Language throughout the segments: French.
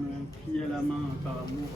me pliait la main par amour.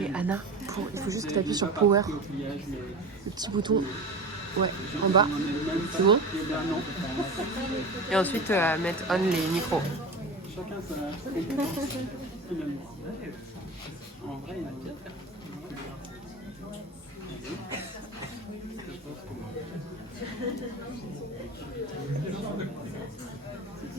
Et Anna, il faut juste que tu appuies sur Power, le petit bouton, ouais, en bas, c'est bon. Et ensuite mettre on les micros. Chacun sa compétence, finalement. En vrai,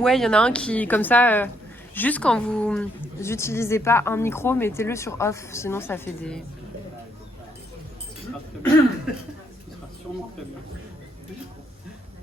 ouais, il y en a un qui, comme ça, juste quand vous n'utilisez pas un micro, mettez-le sur off, sinon ça fait des... ce sera très bien. Ce sera sûrement très bien.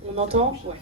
On entend ? Ouais.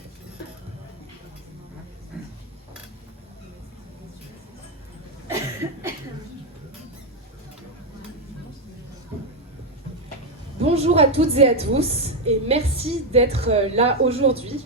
Bonjour à toutes et à tous et merci d'être là aujourd'hui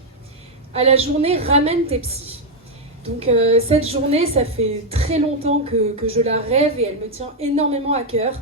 à la journée Ramène tes psys. Donc cette journée, ça fait très longtemps que je la rêve et elle me tient énormément à cœur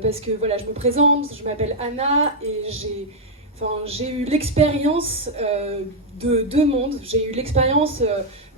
parce que voilà, je me présente, je m'appelle Anna et j'ai eu l'expérience de deux mondes. J'ai eu l'expérience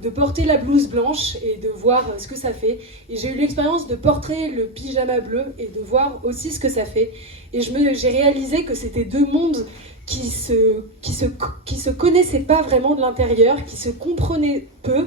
de porter la blouse blanche et de voir ce que ça fait. Et j'ai eu l'expérience de porter le pyjama bleu et de voir aussi ce que ça fait. Et j'ai réalisé que c'était deux mondes qui se connaissaient pas vraiment de l'intérieur, qui se comprenaient peu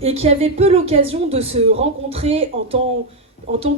et qui avaient peu l'occasion de se rencontrer en tant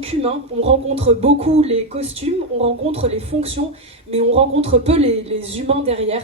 qu'humain. On rencontre beaucoup les costumes, on rencontre les fonctions, mais on rencontre peu les humains derrière.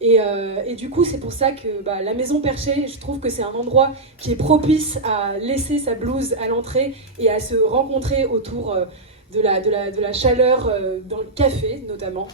Et du coup, c'est pour ça que la Maison Perchée, je trouve que c'est un endroit qui est propice à laisser sa blouse à l'entrée et à se rencontrer autour de la chaleur dans le café, notamment.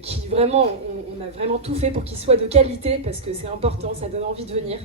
Qui vraiment, on a vraiment tout fait pour qu'il soit de qualité, parce que c'est important, ça donne envie de venir.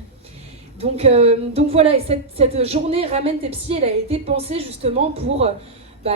Donc voilà, et cette journée Ramène tes psys, elle a été pensée justement pour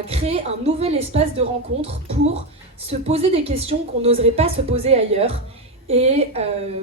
créer un nouvel espace de rencontre pour se poser des questions qu'on n'oserait pas se poser ailleurs et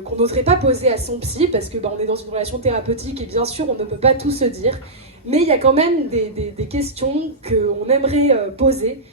qu'on n'oserait pas poser à son psy parce que on est dans une relation thérapeutique et bien sûr on ne peut pas tout se dire, mais il y a quand même des questions qu'on aimerait poser.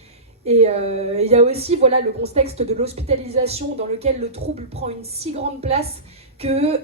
Et il y a aussi le contexte de l'hospitalisation dans lequel le trouble prend une si grande place que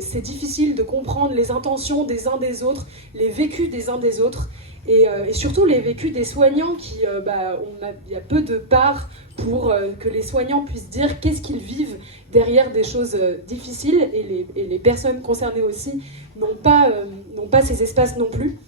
c'est difficile de comprendre les intentions des uns des autres, les vécus des uns des autres, et surtout les vécus des soignants qui, il y a peu de part pour que les soignants puissent dire qu'est-ce qu'ils vivent derrière des choses difficiles, et les personnes concernées aussi n'ont pas ces espaces non plus.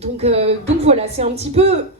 Donc voilà, c'est un petit peu...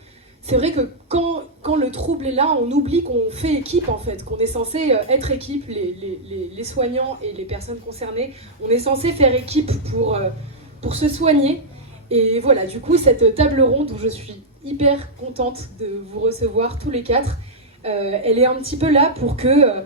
C'est vrai que quand le trouble est là, on oublie qu'on fait équipe en fait, qu'on est censé être équipe, les soignants et les personnes concernées. On est censé faire équipe pour se soigner. Et voilà, du coup, cette table ronde où je suis hyper contente de vous recevoir tous les quatre, elle est un petit peu là pour que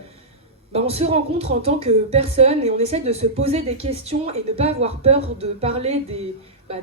on se rencontre en tant que personne et on essaie de se poser des questions et ne pas avoir peur de parler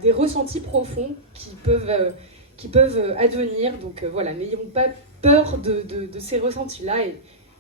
des ressentis profonds qui peuvent advenir. Donc voilà, n'ayons pas peur de ces ressentis-là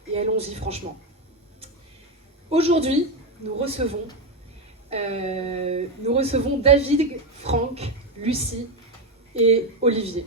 et allons-y franchement. Aujourd'hui, nous recevons David, Franck, Lucie et Olivier.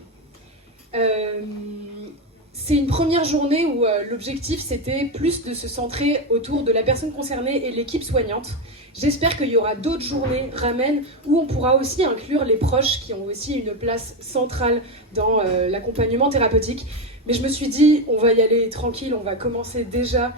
C'est une première journée où l'objectif c'était plus de se centrer autour de la personne concernée et l'équipe soignante. J'espère qu'il y aura d'autres journées Ramène où on pourra aussi inclure les proches qui ont aussi une place centrale dans l'accompagnement thérapeutique. Mais je me suis dit, on va y aller tranquille, on va commencer déjà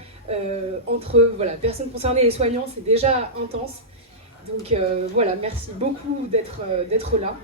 entre personnes concernées et soignants, c'est déjà intense. Donc voilà, merci beaucoup d'être là.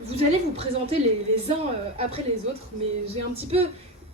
Vous allez vous présenter les uns après les autres, mais j'ai un petit peu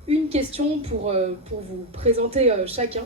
une question pour vous présenter chacun.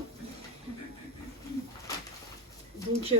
Donc,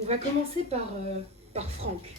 on va commencer par Franck.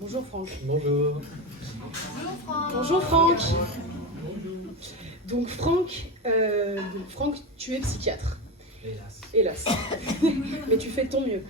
Bonjour Franck. Bonjour. Bonjour Franck. Donc Franck, tu es psychiatre. Hélas. Mais tu fais de ton mieux.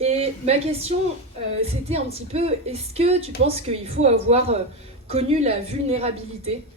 Et ma question, c'était un petit peu, est-ce que tu penses qu'il faut avoir connu la vulnérabilité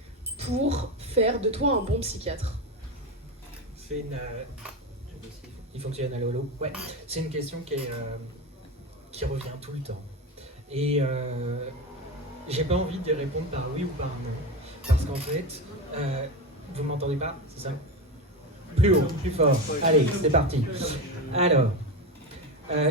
pour faire de toi un bon psychiatre ? C'est une... Il fonctionne à l'holo. Ouais. C'est une question qui revient tout le temps. Et j'ai pas envie d'y répondre par oui ou par non. Parce qu'en fait, vous m'entendez pas, c'est ça? Plus haut, plus fort. Allez, c'est parti. Alors,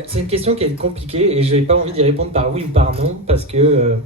c'est une question qui est compliquée et je n'ai pas envie d'y répondre par oui ou par non parce que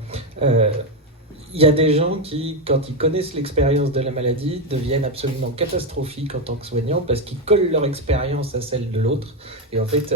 il y a des gens qui, quand ils connaissent l'expérience de la maladie, deviennent absolument catastrophiques en tant que soignants parce qu'ils collent leur expérience à celle de l'autre et en fait,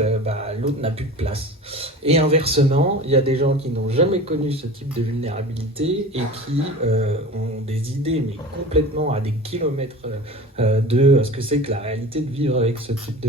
l'autre n'a plus de place. Et inversement, il y a des gens qui n'ont jamais connu ce type de vulnérabilité et qui ont des idées, mais complètement à des kilomètres de ce que c'est que la réalité de vivre avec ce type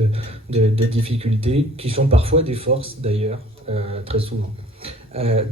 de difficultés, qui sont parfois des forces d'ailleurs, très souvent.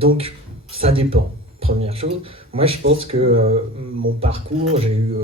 Donc, ça dépend. Première chose, moi je pense que mon parcours, j'ai eu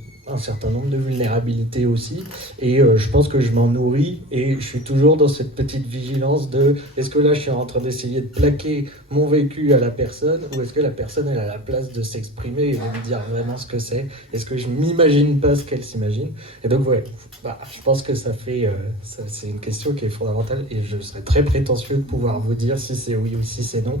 un certain nombre de vulnérabilités aussi, et je pense que je m'en nourris, et je suis toujours dans cette petite vigilance de est-ce que là je suis en train d'essayer de plaquer mon vécu à la personne, ou est-ce que la personne elle a la place de s'exprimer et de me dire vraiment ce que c'est, est-ce que je m'imagine pas ce qu'elle s'imagine, et donc ouais, je pense que c'est une question qui est fondamentale, et je serais très prétentieux de pouvoir vous dire si c'est oui ou si c'est non.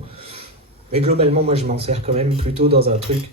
Mais globalement, moi, je m'en sers quand même plutôt dans un truc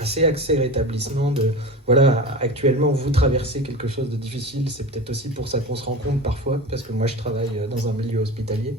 assez axé rétablissement de, voilà, actuellement, vous traversez quelque chose de difficile, c'est peut-être aussi pour ça qu'on se rencontre parfois, parce que moi, je travaille dans un milieu hospitalier.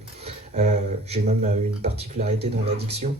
J'ai même une particularité dans l'addiction.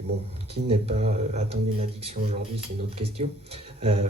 Et bon, qui n'est pas atteint d'une addiction aujourd'hui, c'est une autre question.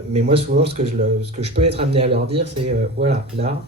Mais moi, souvent, ce que je peux être amené à leur dire, c'est, voilà, là,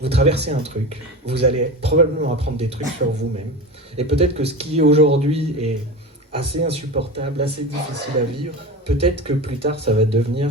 vous traversez un truc, vous allez probablement apprendre des trucs sur vous-même. Et peut-être que ce qui aujourd'hui est assez insupportable, assez difficile à vivre, peut-être que plus tard ça va devenir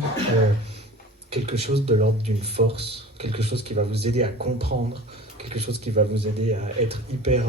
quelque chose de l'ordre d'une force, quelque chose qui va vous aider à comprendre, quelque chose qui va vous aider à être hyper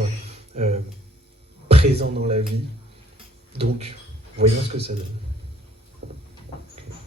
présent dans la vie. Donc, voyons ce que ça donne.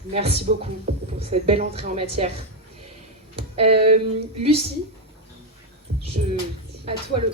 Merci beaucoup pour cette belle entrée en matière. Lucie, à toi le...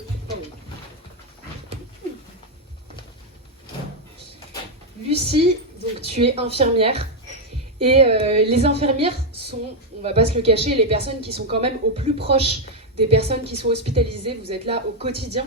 Lucie, donc tu es infirmière et les infirmières sont, on va pas se le cacher, les personnes qui sont quand même au plus proche des personnes qui sont hospitalisées. Vous êtes là au quotidien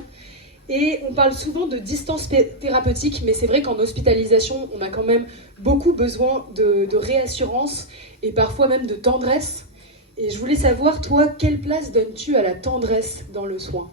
et on parle souvent de distance thérapeutique, mais c'est vrai qu'en hospitalisation, on a quand même beaucoup besoin de réassurance et parfois même de tendresse. Et je voulais savoir, toi, quelle place donnes-tu à la tendresse dans le soin ?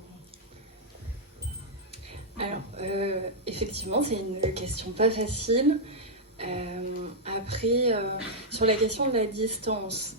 Alors, effectivement, c'est une question pas facile. Après, sur la question de la distance,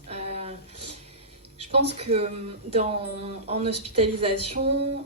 je pense que en hospitalisation,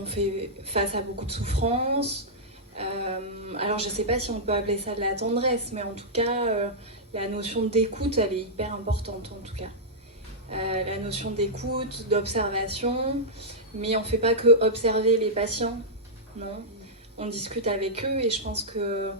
on fait face à beaucoup de souffrances. Alors, je ne sais pas si on peut appeler ça de la tendresse, mais en tout cas, la notion d'écoute, elle est hyper importante, en tout cas. La notion d'écoute, d'observation, mais on ne fait pas que observer les patients. Non, on discute avec eux et je pense que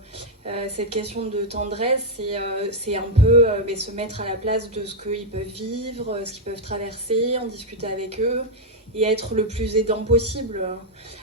cette question de tendresse, c'est un peu se mettre à la place de ce qu'ils peuvent vivre, ce qu'ils peuvent traverser, en discuter avec eux et être le plus aidant possible.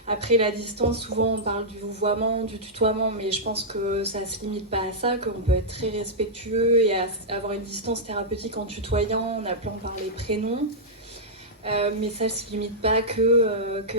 Après la distance, souvent on parle du vouvoiement, du tutoiement, mais je pense que ça ne se limite pas à ça, qu'on peut être très respectueux et avoir une distance thérapeutique en tutoyant, en appelant par les prénoms. Mais ça ne se limite pas que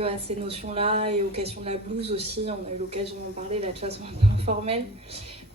à ces notions-là et aux questions de la blouse aussi. On a eu l'occasion d'en parler là, de façon un peu informelle.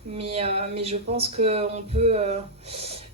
Mais je pense qu'on peut...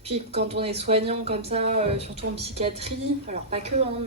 puis quand on est soignant comme ça, surtout en psychiatrie, alors pas que, hein,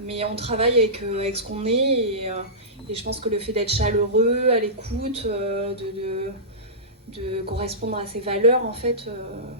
mais on travaille avec ce qu'on est. Et je pense que le fait d'être chaleureux, à l'écoute, de correspondre à ses valeurs, en fait,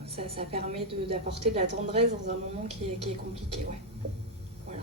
ça permet d'apporter de la tendresse dans un moment qui est compliqué. Ouais. Voilà.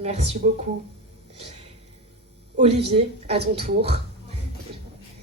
Merci beaucoup. Olivier, à ton tour.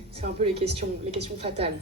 C'est un peu les questions fatales.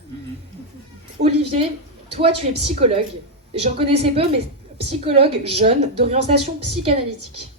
Olivier, toi, tu es psychologue. J'en connaissais peu, mais psychologue jeune, d'orientation psychanalytique.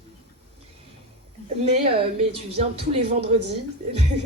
Mais tu viens tous les vendredis.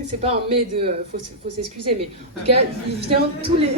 C'est pas un mais de... Faut s'excuser, mais en tout cas, il vient tous les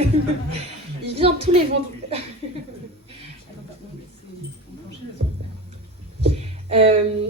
vendredis.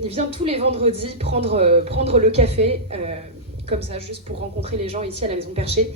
Il vient tous les vendredis prendre le café, comme ça, juste pour rencontrer les gens ici à la Maison Perchée.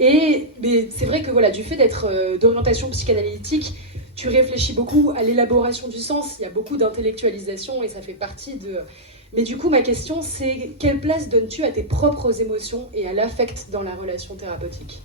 Mais c'est vrai que voilà, du fait d'être d'orientation psychanalytique, tu réfléchis beaucoup à l'élaboration du sens. Il y a beaucoup d'intellectualisation et ça fait partie Mais du coup, ma question, c'est quelle place donnes-tu à tes propres émotions et à l'affect dans la relation thérapeutique ?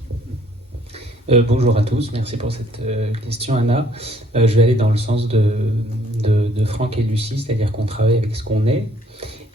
Bonjour à tous, merci pour cette question Anna. Je vais aller dans le sens de Franck et Lucie, c'est-à-dire qu'on travaille avec ce qu'on est.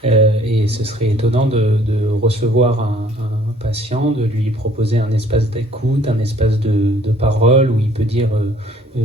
Et ce serait étonnant de recevoir un patient, de lui proposer un espace d'écoute, un espace de parole où il peut dire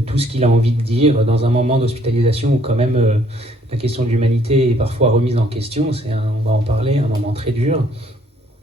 tout ce qu'il a envie de dire dans un moment d'hospitalisation où quand même la question de l'humanité est parfois remise en question. On va en parler, un moment très dur.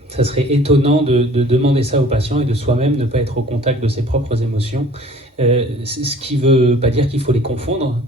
Ça serait étonnant de demander ça au patient et de soi-même ne pas être au contact de ses propres émotions. Ce qui ne veut pas dire qu'il faut les confondre.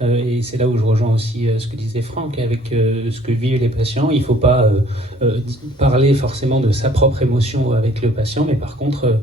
Et c'est là où je rejoins aussi ce que disait Franck avec ce que vivent les patients. Il ne faut pas parler forcément de sa propre émotion avec le patient, mais par contre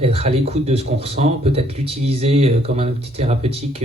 être à l'écoute de ce qu'on ressent, peut-être l'utiliser comme un outil thérapeutique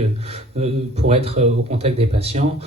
pour être au contact des patients.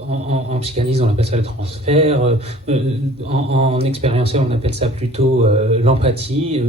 En psychanalyse, on appelle ça le transfert. En expérientiel, on appelle ça plutôt l'empathie.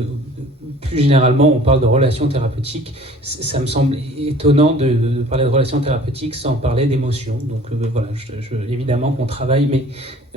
Plus généralement, on parle de relations thérapeutiques. Ça me semble étonnant de parler de relations thérapeutiques sans parler d'émotions. Donc voilà, évidemment qu'on travaille, mais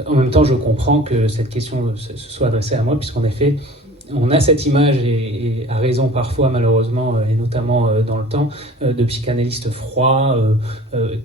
en même temps, je comprends que cette question se soit adressée à moi, puisqu'en effet, on a cette image, et à raison parfois malheureusement, et notamment dans le temps, de psychanalystes froids,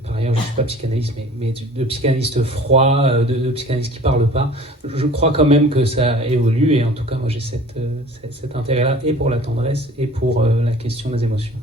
par ailleurs je ne suis pas psychanalyste, mais de psychanalystes froids, de psychanalystes qui ne parlent pas. Je crois quand même que ça évolue, et en tout cas moi j'ai cet intérêt-là, et pour la tendresse, et pour la question des émotions.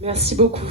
Merci beaucoup.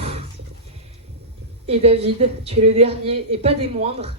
Et David, tu es le dernier, et pas des moindres.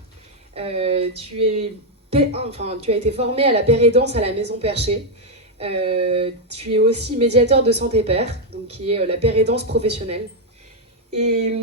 Tu as été formé à la pérédance à la Maison Perchée. Tu es aussi médiateur de Santé Père, donc qui est la pérédance professionnelle. Et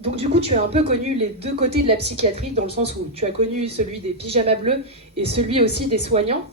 donc du coup, tu as un peu connu les deux côtés de la psychiatrie, dans le sens où tu as connu celui des pyjamas bleus et celui aussi des soignants,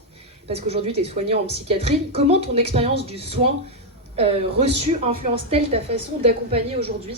parce qu'aujourd'hui tu es soignant en psychiatrie. Comment ton expérience du soin reçu influence-t-elle ta façon d'accompagner aujourd'hui ?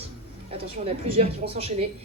Attention, on a plusieurs qui vont s'enchaîner.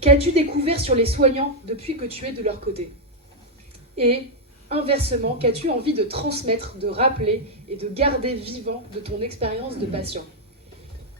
Qu'as-tu découvert sur les soignants depuis que tu es de leur côté ? Et inversement, qu'as-tu envie de transmettre, de rappeler et de garder vivant de ton expérience de patient ?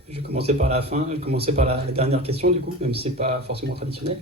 Je vais commencer par la fin, je vais commencer par la dernière question du coup, même si c'est pas forcément traditionnel.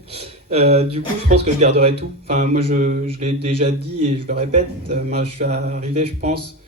Du coup, je pense que je garderai tout. Enfin, moi, je l'ai déjà dit et je le répète, moi, je suis arrivé, je pense,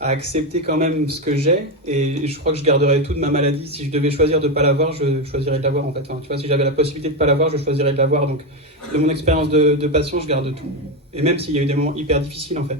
à accepter quand même ce que j'ai, et je crois que je garderai tout de ma maladie. Si je devais choisir de ne pas l'avoir, je choisirais de l'avoir en fait. Enfin, tu vois, si j'avais la possibilité de ne pas l'avoir, je choisirais de l'avoir. Donc, de mon expérience de patient, je garde tout. Et même s'il y a eu des moments hyper difficiles en fait,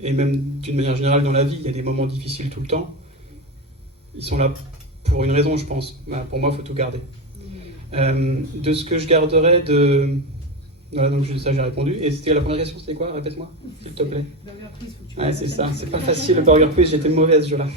et même d'une manière générale dans la vie, il y a des moments difficiles tout le temps, ils sont là pour une raison, je pense. Bah, pour moi, il faut tout garder. De ce que je garderais de... Voilà, donc ça j'ai répondu. Et c'était la première question, c'était quoi ? Répète-moi, s'il te plaît. Ouais, c'est ça, c'est pas facile le Burger Quiz, j'étais mauvais à ce jeu-là.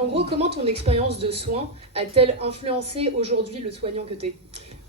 En gros, comment ton expérience de soins a-t-elle influencé aujourd'hui le soignant que t'es ?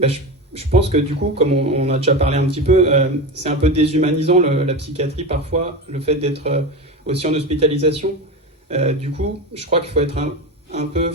Je pense que du coup, comme on a déjà parlé un petit peu, c'est un peu déshumanisant la psychiatrie parfois, le fait d'être aussi en hospitalisation. Du coup, je crois qu'il faut être un peu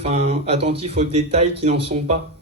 attentif aux détails qui n'en sont pas.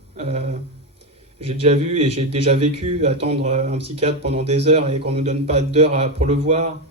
J'ai déjà vu et j'ai déjà vécu attendre un psychiatre pendant des heures et qu'on ne nous donne pas d'heure pour le voir,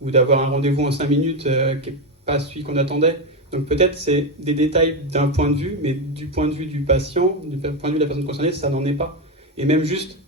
ou d'avoir un rendez-vous en 5 minutes qui n'est pas celui qu'on attendait. Donc peut-être c'est des détails d'un point de vue, mais du point de vue du patient, du point de vue de la personne concernée, ça n'en est pas. Et même juste,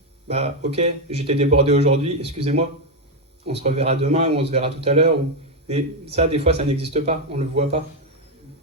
ok, j'étais débordé aujourd'hui, excusez-moi, on se reverra demain ou on se verra tout à l'heure. Mais ça, des fois, ça n'existe pas, on ne le voit pas.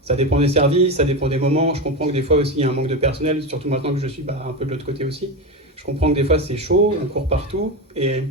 Ça dépend des services, ça dépend des moments. Je comprends que des fois aussi, il y a un manque de personnel, surtout maintenant que je suis un peu de l'autre côté aussi. Je comprends que des fois, c'est chaud, on court partout. Et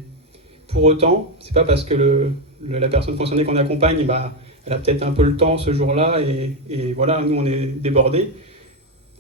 pour autant, c'est pas parce que la personne concernée qu'on accompagne, elle a peut-être un peu le temps ce jour-là. Et voilà, nous, on est débordés.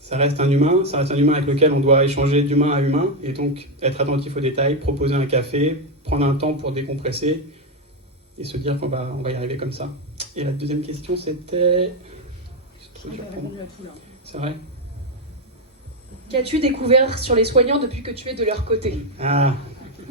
Ça reste un humain avec lequel on doit échanger d'humain à humain. Et donc, être attentif aux détails, proposer un café, prendre un temps pour décompresser et se dire qu'on va y arriver comme ça. Et la deuxième question, c'était... C'est vrai. Qu'as-tu découvert sur les soignants depuis que tu es de leur côté ?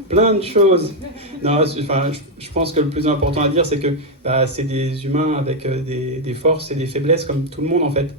Plein de choses. Non, je pense que le plus important à dire, c'est que c'est des humains avec des forces et des faiblesses comme tout le monde en fait.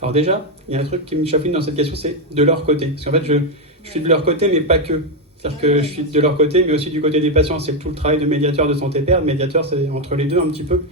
Alors déjà, il y a un truc qui me chafouine dans cette question, c'est de leur côté. Parce qu'en fait, je suis de leur côté, mais pas que. C'est-à-dire que je suis de leur côté, mais aussi du côté des patients. C'est tout le travail de médiateur de Santé Père. Le médiateur, c'est entre les deux un petit peu.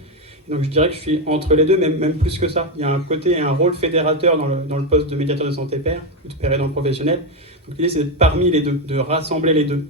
Donc je dirais que je suis entre les deux, même plus que ça. Il y a un côté et un rôle fédérateur dans le poste de médiateur de santé père, de père aidant professionnel. Donc l'idée, c'est d'être parmi les deux, de rassembler les deux.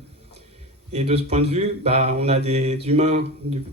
Et de ce point de vue, on a des humains,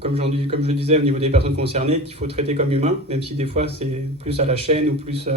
comme je disais, au niveau des personnes concernées, qu'il faut traiter comme humains, même si des fois c'est plus à la chaîne ou plus...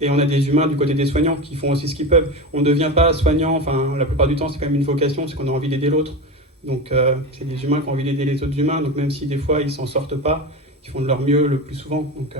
Et on a des humains du côté des soignants qui font aussi ce qu'ils peuvent. On ne devient pas soignant, enfin la plupart du temps c'est quand même une vocation, c'est qu'on a envie d'aider l'autre. Donc c'est des humains qui ont envie d'aider les autres humains, donc même si des fois ils s'en sortent pas, ils font de leur mieux le plus souvent. Donc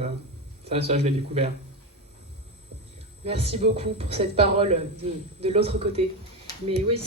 ça je l'ai découvert. Merci beaucoup pour cette parole de l'autre côté. Mais oui,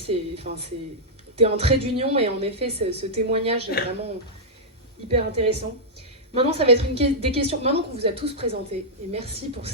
t'es un trait d'union et en effet, ce témoignage est vraiment hyper intéressant. Maintenant, ça va être des questions. Maintenant qu'on vous a tous présenté, et merci pour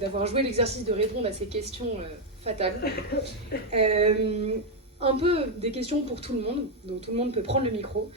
d'avoir joué l'exercice de répondre à ces questions fatales. Un peu des questions pour tout le monde, donc tout le monde peut prendre le micro.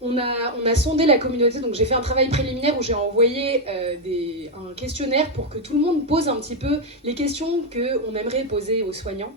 On a sondé la communauté, donc j'ai fait un travail préliminaire où j'ai envoyé un questionnaire pour que tout le monde pose un petit peu les questions qu'on aimerait poser aux soignants.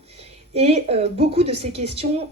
Et beaucoup de ces questions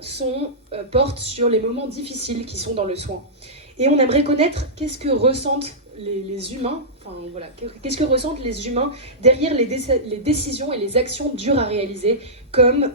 portent sur les moments difficiles qui sont dans le soin. Et on aimerait connaître qu'est-ce que ressentent les humains, qu'est-ce que ressentent les humains derrière les décisions et les actions dures à réaliser, comme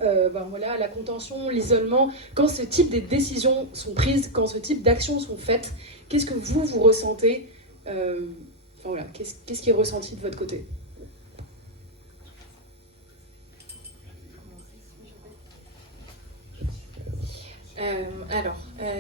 la contention, l'isolement, quand ce type de décisions sont prises, quand ce type d'actions sont faites, qu'est-ce que vous ressentez, qu'est-ce qui est ressenti de votre côté ?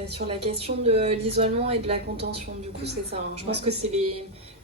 Sur la question de l'isolement et de la contention, du coup, c'est ça. Hein. Je pense que c'est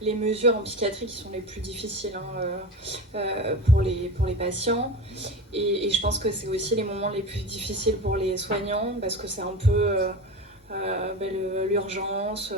les mesures en psychiatrie qui sont les plus difficiles pour les patients. Et je pense que c'est aussi les moments les plus difficiles pour les soignants, parce que c'est un peu l'urgence,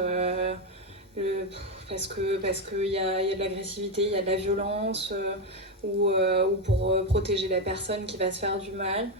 parce qu'il y a de l'agressivité, il y a de la violence, ou pour protéger la personne qui va se faire du mal.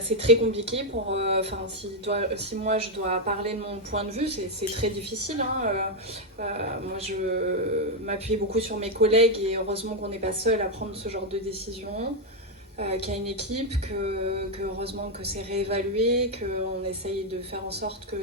C'est très compliqué si moi je dois parler de mon point de vue, c'est très difficile. Moi je m'appuie beaucoup sur mes collègues et heureusement qu'on n'est pas seul à prendre ce genre de décision, qu'il y a une équipe, que heureusement que c'est réévalué, qu'on essaye de faire en sorte que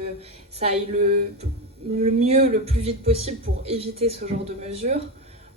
ça aille le mieux, le plus vite possible pour éviter ce genre de mesures.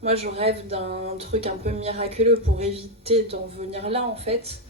Moi je rêve d'un truc un peu miraculeux pour éviter d'en venir là en fait.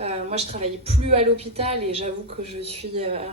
Moi je travaillais plus à l'hôpital et j'avoue que je suis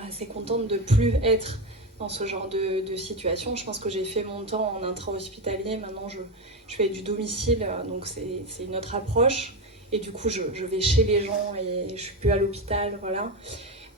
assez contente de plus être dans ce genre de situation. Je pense que j'ai fait mon temps en intra-hospitalier, maintenant je fais du domicile, donc c'est une autre approche et du coup je vais chez les gens et je suis plus à l'hôpital, voilà.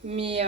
Mais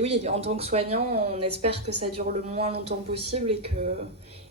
oui, en tant que soignant, on espère que ça dure le moins longtemps possible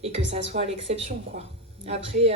et que ça soit l'exception, quoi. Après,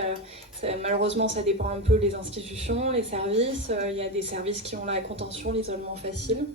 malheureusement, ça dépend un peu des institutions, les services. Il y a des services qui ont la contention, l'isolement facile.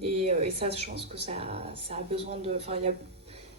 Et ça, je pense que ça a besoin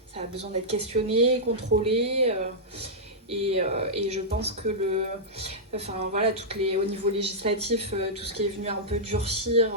ça a besoin d'être questionné, contrôlé. Et je pense que au niveau législatif, tout ce qui est venu un peu durcir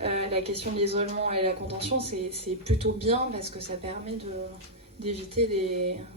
la question de l'isolement et la contention, c'est plutôt bien parce que ça permet d'éviter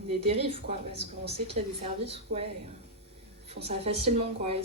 des dérives, quoi, parce qu'on sait qu'il y a des services où font ça facilement, quoi, et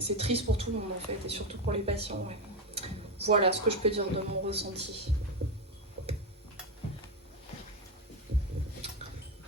c'est triste pour tout le monde en fait, et surtout pour les patients. Ouais. Voilà ce que je peux dire de mon ressenti.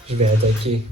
Je vais attaquer.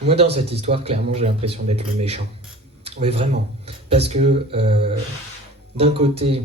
Moi dans cette histoire, clairement j'ai l'impression d'être le méchant. Mais vraiment. Parce que d'un côté,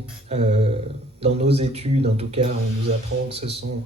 dans nos études, en tout cas, on nous apprend que ce sont,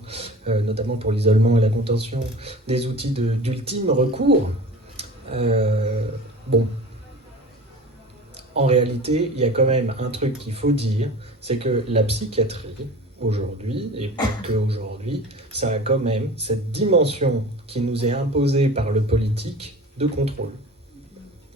notamment pour l'isolement et la contention, des outils d'ultime recours. En réalité, il y a quand même un truc qu'il faut dire, c'est que la psychiatrie, aujourd'hui, et pas que aujourd'hui, ça a quand même cette dimension qui nous est imposée par le politique de contrôle.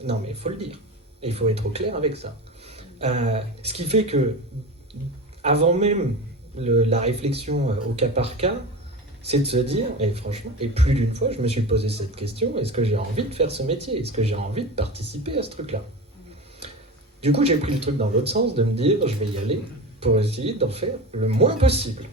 Non, mais il faut le dire. Et il faut être au clair avec ça. Ce qui fait que, avant même la réflexion au cas par cas, c'est de se dire, et franchement, et plus d'une fois, je me suis posé cette question, est-ce que j'ai envie de faire ce métier ? Est-ce que j'ai envie de participer à ce truc-là ? Du coup, j'ai pris le truc dans l'autre sens, de me dire, je vais y aller pour essayer d'en faire le moins possible.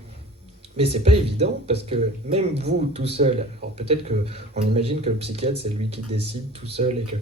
Mais c'est pas évident, parce que même vous, tout seul, alors peut-être qu'on imagine que le psychiatre, c'est lui qui décide tout seul, et que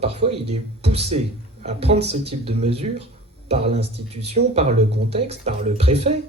parfois, il est poussé à prendre ce type de mesures par l'institution, par le contexte, par le préfet.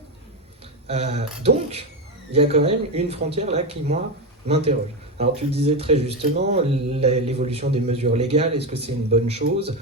Donc, il y a quand même une frontière là qui, moi, m'interroge. Alors tu le disais très justement, l'évolution des mesures légales, est-ce que c'est une bonne chose ?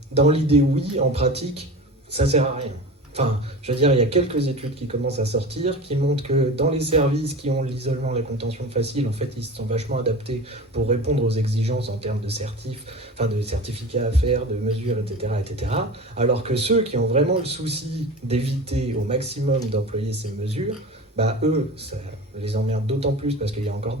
Dans l'idée, oui. En pratique, ça sert à rien. Enfin, je veux dire, il y a quelques études qui commencent à sortir qui montrent que dans les services qui ont l'isolement, la contention facile, en fait, ils se sont vachement adaptés pour répondre aux exigences en termes de de certificats à faire, de mesures, etc., etc. Alors que ceux qui ont vraiment le souci d'éviter au maximum d'employer ces mesures, bah eux, ça les emmerde d'autant plus parce qu'il y a encore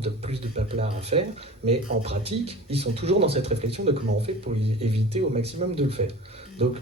plus de paplard à faire, mais en pratique, ils sont toujours dans cette réflexion de comment on fait pour éviter au maximum de le faire. Donc,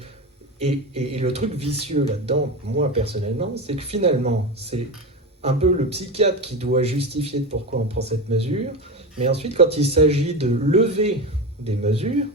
et le truc vicieux là-dedans, moi personnellement, c'est que finalement, c'est un peu le psychiatre qui doit justifier de pourquoi on prend cette mesure, mais ensuite, quand il s'agit de lever des mesures,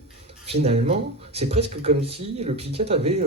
finalement, c'est presque comme si le psychiatre avait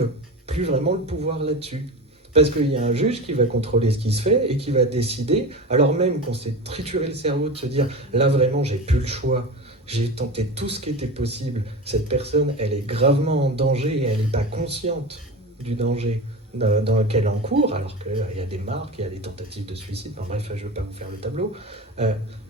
plus vraiment le pouvoir là-dessus. Parce qu'il y a un juge qui va contrôler ce qui se fait et qui va décider, alors même qu'on s'est trituré le cerveau de se dire « là vraiment, j'ai plus le choix ». J'ai tenté tout ce qui était possible. Cette personne, elle est gravement en danger et elle n'est pas consciente du danger dans lequel elle encourt, alors qu'il y a des marques, il y a des tentatives de suicide. Enfin, bref, je ne veux pas vous faire le tableau.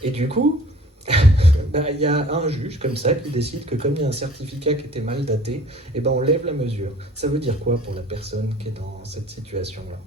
Et du coup, il y a un juge comme ça qui décide que comme il y a un certificat qui était mal daté, on lève la mesure. Ça veut dire quoi pour la personne qui est dans cette situation-là ?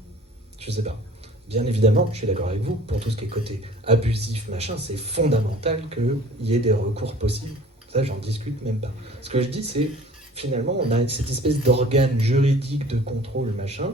Je ne sais pas. Bien évidemment, je suis d'accord avec vous, pour tout ce qui est côté abusif, machin, c'est fondamental qu'il y ait des recours possibles. Ça, j'en discute même pas. Ce que je dis, c'est, finalement, on a cette espèce d'organe juridique de contrôle, machin,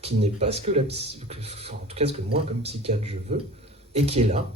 qui n'est pas ce que en tout cas, ce que moi, comme psychiatre, je veux, et qui est là,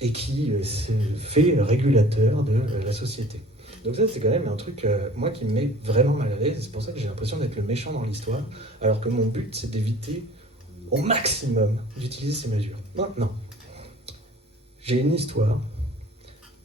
et qui se fait régulateur de la société. Donc ça, c'est quand même un truc, moi, qui me met vraiment mal à l'aise. C'est pour ça que j'ai l'impression d'être le méchant dans l'histoire, alors que mon but, c'est d'éviter au maximum d'utiliser ces mesures. Maintenant, j'ai une histoire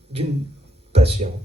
d'une patient,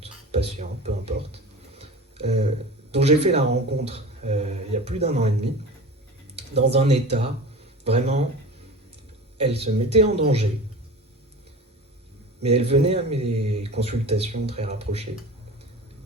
peu importe, dont j'ai fait la rencontre il y a plus d'1 an et demi, dans un état, vraiment, elle se mettait en danger, mais elle venait à mes consultations très rapprochées.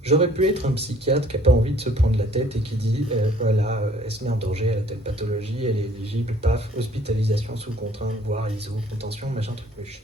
J'aurais pu être un psychiatre qui n'a pas envie de se prendre la tête et qui dit voilà, elle se met en danger, elle a telle pathologie, elle est éligible, paf, hospitalisation sous contrainte, voire ISO, contention, machin, truc muche.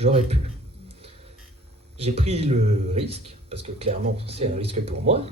J'aurais pu. J'ai pris le risque, parce que clairement c'est un risque pour moi,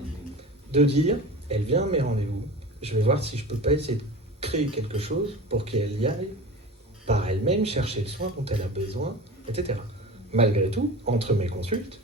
de dire elle vient à mes rendez-vous, je vais voir si je peux pas essayer de créer quelque chose pour qu'elle y aille par elle-même chercher le soin dont elle a besoin, etc. Malgré tout, entre mes consultes,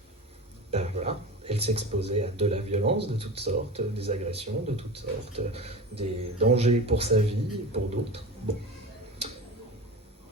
voilà. Elle s'exposait à de la violence de toutes sortes, des agressions de toutes sortes, des dangers pour sa vie et pour d'autres. Bon.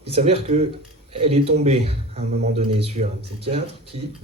Il s'avère qu'elle est tombée à un moment donné sur un psychiatre qui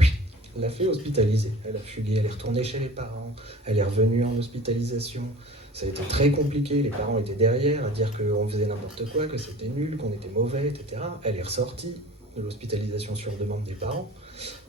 l'a fait hospitaliser. Elle a fugué, elle est retournée chez les parents, elle est revenue en hospitalisation. Ça a été très compliqué, les parents étaient derrière à dire qu'on faisait n'importe quoi, que c'était nul, qu'on était mauvais, etc. Elle est ressortie de l'hospitalisation sur demande des parents,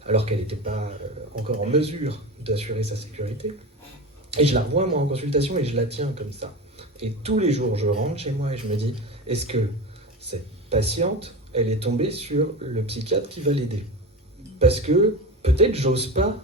alors qu'elle n'était pas encore en mesure d'assurer sa sécurité. Et je la revois, moi, en consultation, et je la tiens comme ça. Et tous les jours, je rentre chez moi et je me dis, est-ce que cette patiente, elle est tombée sur le psychiatre qui va l'aider ? Parce que peut-être j'ose pas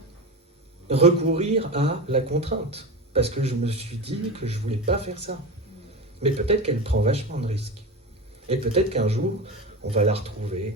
recourir à la contrainte, parce que je me suis dit que je voulais pas faire ça. Mais peut-être qu'elle prend vachement de risques. Et peut-être qu'un jour, on va la retrouver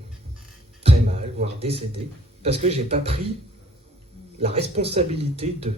très mal, voire décédée, parce que j'ai pas pris la responsabilité de.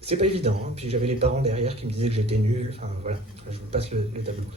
C'est pas évident, hein. Puis j'avais les parents derrière qui me disaient que j'étais nul, enfin voilà, je vous passe les tableaux.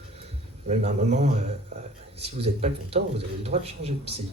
Même à un moment, si vous n'êtes pas content, vous avez le droit de changer de psy.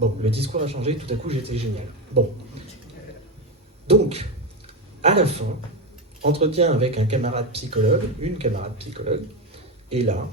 Bon, le discours a changé, tout à coup j'étais génial. Bon. Donc, à la fin, entretien avec un camarade psychologue, une camarade psychologue, et là,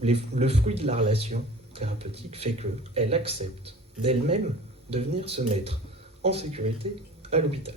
le fruit de la relation thérapeutique fait qu'elle accepte d'elle-même de venir se mettre en sécurité à l'hôpital.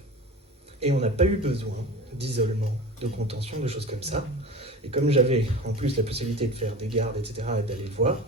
Et on n'a pas eu besoin d'isolement, de contention, de choses comme ça. Et comme j'avais en plus la possibilité de faire des gardes, etc., et d'aller le voir,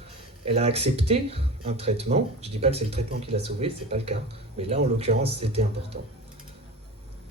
elle a accepté un traitement. Je ne dis pas que c'est le traitement qui l'a sauvée, c'est pas le cas. Mais là, en l'occurrence, c'était important.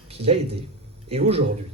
Qui l'a aidée. Et aujourd'hui,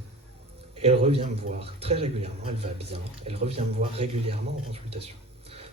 elle revient me voir très régulièrement, elle va bien, elle revient me voir régulièrement en consultation.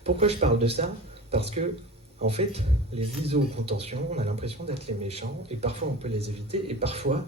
Pourquoi je parle de ça ? Parce que, en fait, les iso-contentions, on a l'impression d'être les méchants, et parfois on peut les éviter, et parfois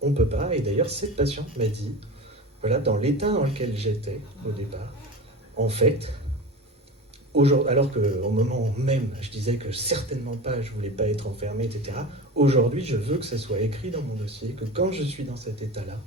on ne peut pas. Et d'ailleurs, cette patiente m'a dit, voilà, dans l'état dans lequel j'étais au départ, en fait, alors qu'au moment même, je disais que certainement pas, je voulais pas être enfermé, etc. Aujourd'hui, je veux que ça soit écrit dans mon dossier, que quand je suis dans cet état-là,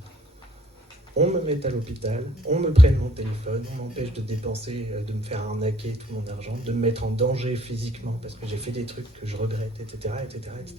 on me mette à l'hôpital, on me prenne mon téléphone, on m'empêche de dépenser, de me faire arnaquer tout mon argent, de me mettre en danger physiquement parce que j'ai fait des trucs que je regrette, etc., etc., etc.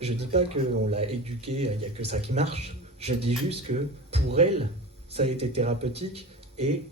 Je dis pas qu'on l'a éduquée, il n'y a que ça qui marche. Je dis juste que pour elle, ça a été thérapeutique et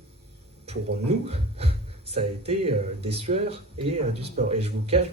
pour nous, ça a été des sueurs et du sport. Et je vous cache,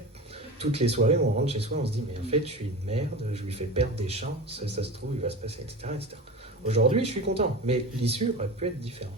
toutes les soirées, on rentre chez soi, on se dit mais en fait, je suis une merde, je lui fais perdre des chances, ça se trouve, il va se passer, etc., etc. Aujourd'hui, je suis content, mais l'issue aurait pu être différente.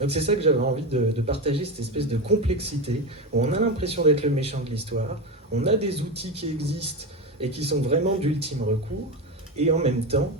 Donc c'est ça que j'avais envie de partager, cette espèce de complexité, où on a l'impression d'être le méchant de l'histoire, on a des outils qui existent et qui sont vraiment d'ultime recours, et en même temps,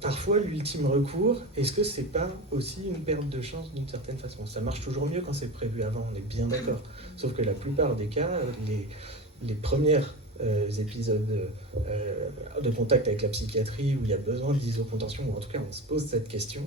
parfois l'ultime recours, est-ce que c'est pas aussi une perte de chance d'une certaine façon? Ça marche toujours mieux quand c'est prévu avant, on est bien d'accord. Sauf que la plupart des cas, les premières épisodes de contact avec la psychiatrie où il y a besoin d'isocontention, ou en tout cas on se pose cette question,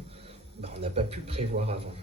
on n'a pas pu prévoir avant.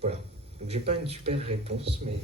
Voilà. Donc j'ai pas une super réponse, mais...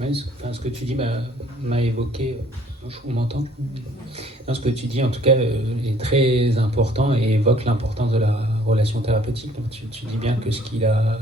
Oui, ce que tu dis m'a évoqué, on m'entend ? Ce que tu dis en tout cas est très important et évoque l'importance de la relation thérapeutique. Donc, tu dis bien que ce qui a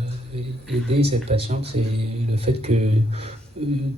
aidé cette patiente, c'est le fait que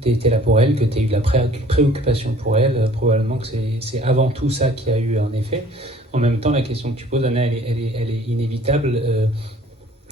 tu été là pour elle, que tu aies eu de la préoccupation pour elle. Probablement que c'est avant tout ça qui a eu un effet. En même temps, la question que tu poses, Anna, elle est inévitable.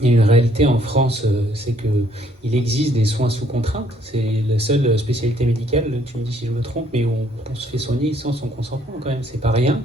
Il y a une réalité en France, c'est qu'il existe des soins sous contrainte. C'est la seule spécialité médicale, tu me dis si je me trompe, mais on se fait soigner sans son consentement quand même, c'est pas rien.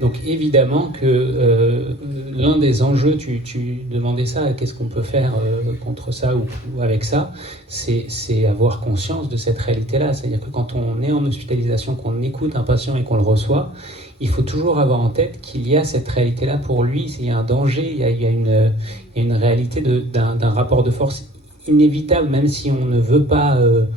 Donc évidemment que l'un des enjeux, tu demandais ça, qu'est-ce qu'on peut faire contre ça ou avec ça, c'est avoir conscience de cette réalité-là. C'est-à-dire que quand on est en hospitalisation, qu'on écoute un patient et qu'on le reçoit, il faut toujours avoir en tête qu'il y a cette réalité-là pour lui, il y a un danger, il y a une réalité d'un rapport de force inévitable, même si on ne veut pas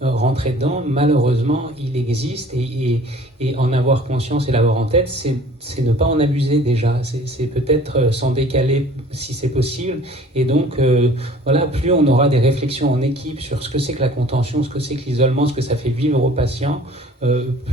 rentrer dedans, malheureusement, il existe et en avoir conscience et l'avoir en tête, c'est ne pas en abuser déjà, c'est peut-être s'en décaler si c'est possible, et donc voilà, plus on aura des réflexions en équipe sur ce que c'est que la contention, ce que c'est que l'isolement, ce que ça fait vivre aux patients,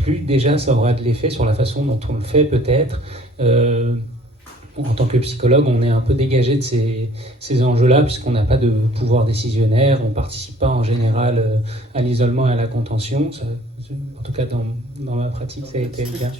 plus déjà ça aura de l'effet sur la façon dont on le fait peut-être. En tant que psychologue, on est un peu dégagé de ces enjeux-là, puisqu'on n'a pas de pouvoir décisionnaire, on ne participe pas en général à l'isolement et à la contention. Ça, en tout cas, dans ma pratique, ça a été le cas.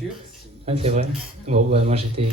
Ah, c'est vrai. Bon, moi j'étais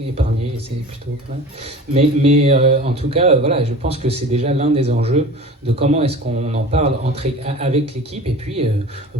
épargné, c'est plutôt vrai. Mais en tout cas, voilà, je pense que c'est déjà l'un des enjeux de comment est-ce qu'on en parle avec l'équipe et puis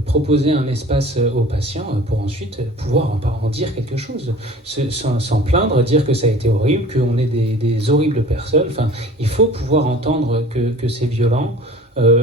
proposer un espace aux patients pour ensuite pouvoir en dire quelque chose, sans plaindre, dire que ça a été horrible, qu'on est des horribles personnes. Enfin, il faut pouvoir entendre que c'est violent.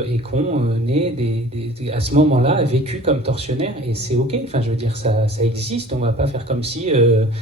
Et qu'on est à ce moment-là vécu comme tortionnaire, et c'est ok, enfin je veux dire ça existe, on va pas faire comme si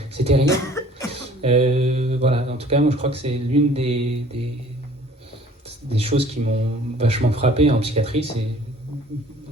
c'était rien. Voilà, en tout cas moi je crois que c'est l'une des choses qui m'ont vachement frappé en psychiatrie, c'est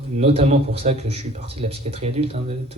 notamment pour ça que je suis parti de la psychiatrie adulte,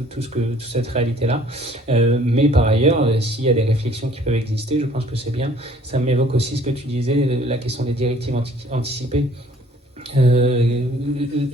toute cette réalité-là. Mais par ailleurs, s'il y a des réflexions qui peuvent exister, je pense que c'est bien. Ça m'évoque aussi ce que tu disais, la question des directives anticipées.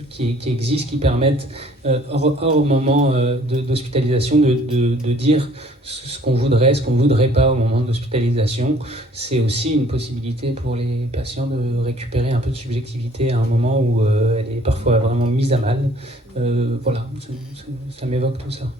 Qui existent, qui permettent, hors moment d'hospitalisation, de dire ce qu'on voudrait pas au moment d'hospitalisation. C'est aussi une possibilité pour les patients de récupérer un peu de subjectivité à un moment où elle est parfois vraiment mise à mal. Voilà, ça m'évoque tout ça.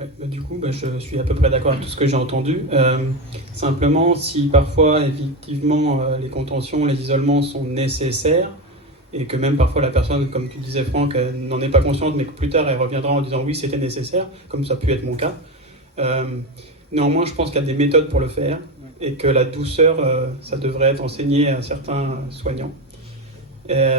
Ouais, du coup, je suis à peu près d'accord avec tout ce que j'ai entendu. Simplement, si parfois, effectivement, les contentions, les isolements sont nécessaires, et que même parfois la personne, comme tu disais Franck, n'en est pas consciente, mais que plus tard elle reviendra en disant oui, c'était nécessaire, comme ça a pu être mon cas. Néanmoins, je pense qu'il y a des méthodes pour le faire, et que la douceur, ça devrait être enseigné à certains soignants.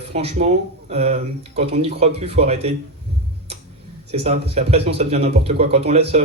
Franchement, quand on n'y croit plus, il faut arrêter. C'est ça, parce qu'après sinon ça devient n'importe quoi. Quand on laisse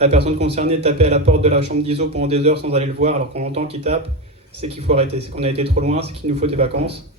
la personne concernée taper à la porte de la chambre d'iso pendant des heures sans aller le voir alors qu'on entend qu'il tape, c'est qu'il faut arrêter, c'est qu'on a été trop loin, c'est qu'il nous faut des vacances.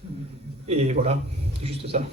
Et voilà, c'est juste ça.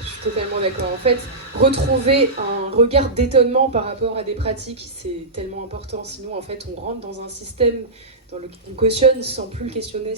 Je suis totalement d'accord. En fait, retrouver un regard d'étonnement par rapport à des pratiques, c'est tellement important. Sinon, en fait, on rentre dans un système dans lequel on cautionne sans plus le questionner.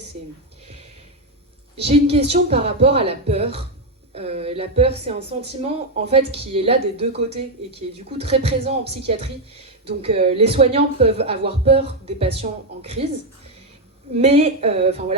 J'ai une question par rapport à la peur. La peur, c'est un sentiment en fait qui est là des deux côtés et qui est du coup très présent en psychiatrie. Donc les soignants peuvent avoir peur des patients en crise, mais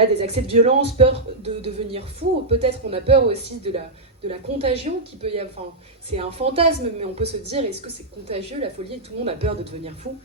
des accès de violence, peur de devenir fou. Peut-être qu'on a peur aussi de la contagion qui peut y avoir. Enfin, c'est un fantasme, mais on peut se dire est-ce que c'est contagieux la folie? Tout le monde a peur de devenir fou.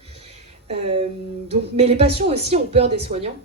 Mais les patients aussi ont peur des soignants,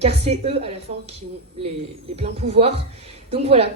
car c'est eux à la fin qui ont les pleins pouvoirs. Donc voilà,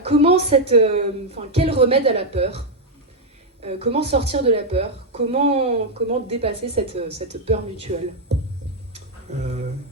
quel remède à la peur? Comment sortir de la peur? Comment dépasser cette peur mutuelle?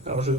Alors je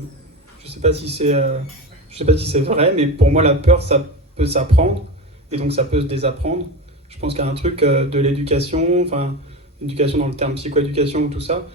sais pas si c'est vrai, mais pour moi la peur ça peut s'apprendre et donc ça peut se désapprendre. Je pense qu'il y a un truc de l'éducation, enfin éducation dans le terme psychoéducation ou tout ça.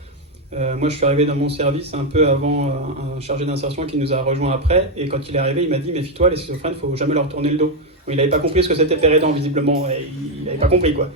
Moi je suis arrivé dans mon service un peu avant un chargé d'insertion qui nous a rejoint après, et quand il est arrivé il m'a dit méfie-toi, les schizophrènes faut jamais leur tourner le dos. Bon, il n'avait pas compris ce que c'était Pérédan visiblement, et il n'avait pas compris quoi.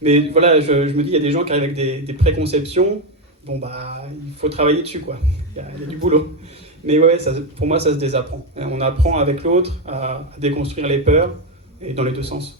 Mais voilà, je me dis il y a des gens qui arrivent avec des préconceptions. Bon bah il faut travailler dessus quoi, il y a du boulot. Mais ouais, pour moi ça se désapprend. On apprend avec l'autre à déconstruire les peurs, et dans les deux sens.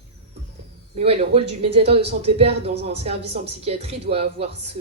Mais ouais, le rôle du médiateur de santé père dans un service en psychiatrie doit avoir ce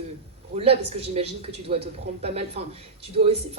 rôle-là, parce que j'imagine que tu dois te prendre pas mal.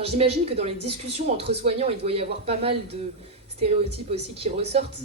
J'imagine que dans les discussions entre soignants, il doit y avoir pas mal de stéréotypes aussi qui ressortent.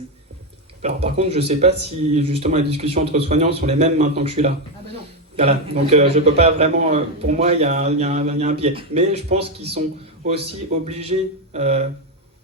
Alors par contre, je sais pas si justement les discussions entre soignants sont les mêmes maintenant que je suis là. Ah bah non. Voilà, donc je peux pas vraiment. Pour moi, il y a un biais. Mais je pense qu'ils sont aussi obligés,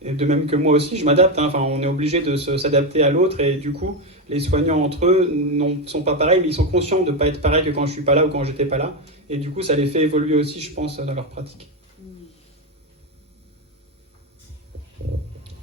et de même que moi aussi, je m'adapte. Enfin, on est obligé de s'adapter à l'autre, et du coup, les soignants entre eux ne sont pas pareils, mais ils sont conscients de ne pas être pareils que quand je suis pas là ou quand j'étais pas là. Et du coup, ça les fait évoluer aussi, je pense, dans leur pratique.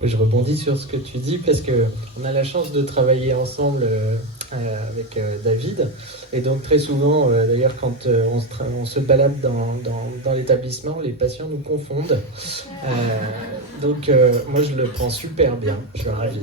Je rebondis sur ce que tu dis parce qu'on a la chance de travailler ensemble avec David. Et donc très souvent, d'ailleurs, quand on se balade dans l'établissement, les patients nous confondent. Donc moi, je le prends super bien, je suis ravi.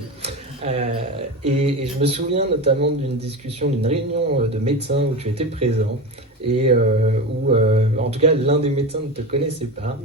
Et je me souviens notamment d'une discussion, d'une réunion de médecins où tu étais présent, et où en tout cas l'un des médecins ne te connaissait pas,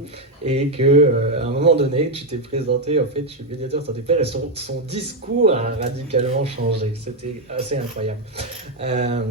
et que à un moment donné tu t'es présenté, en fait je suis médiateur santé père, et son discours a radicalement changé. C'était assez incroyable,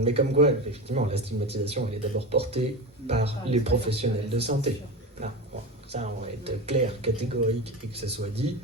mais comme quoi effectivement la stigmatisation elle est d'abord portée par les professionnels de santé. Là, bon, ça on va être clair, catégorique, et que ça soit dit.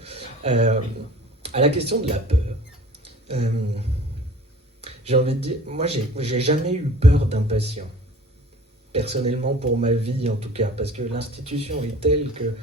À la question de la peur, j'ai envie de dire, moi j'ai jamais eu peur d'un patient. Personnellement, pour ma vie en tout cas, parce que l'institution est telle que,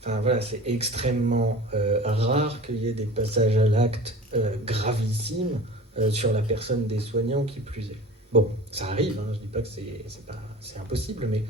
enfin voilà, c'est extrêmement rare qu'il y ait des passages à l'acte gravissimes sur la personne des soignants qui plus est. Bon, ça arrive, hein, je dis pas que c'est impossible, mais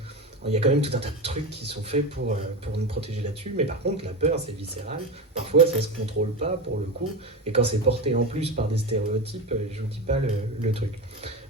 il y a quand même tout un tas de trucs qui sont faits pour nous protéger là-dessus. Mais par contre, la peur, c'est viscéral. Parfois, ça se contrôle pas pour le coup, et quand c'est porté en plus par des stéréotypes, je vous dis pas le truc.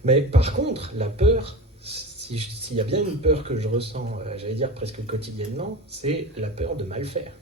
Mais par contre, la peur, s'il y a bien une peur que je ressens, j'allais dire presque quotidiennement, c'est la peur de mal faire.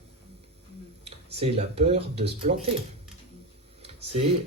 C'est la peur de se planter. C'est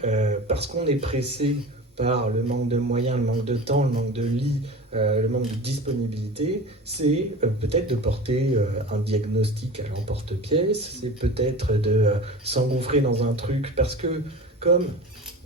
parce qu'on est pressé par le manque de moyens, le manque de temps, le manque de lits, le manque de disponibilité, c'est peut-être de porter un diagnostic à l'emporte-pièce, c'est peut-être de s'engouffrer dans un truc, parce que comme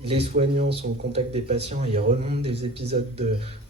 les soignants sont au contact des patients et ils remontent des épisodes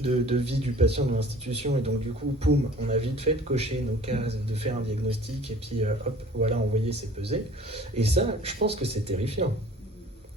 de vie du patient dans l'institution, et donc du coup, poum, on a vite fait de cocher nos cases, de faire un diagnostic, et puis hop, voilà, envoyer, c'est peser. Et ça, je pense que c'est terrifiant.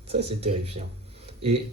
Ça, c'est terrifiant. Et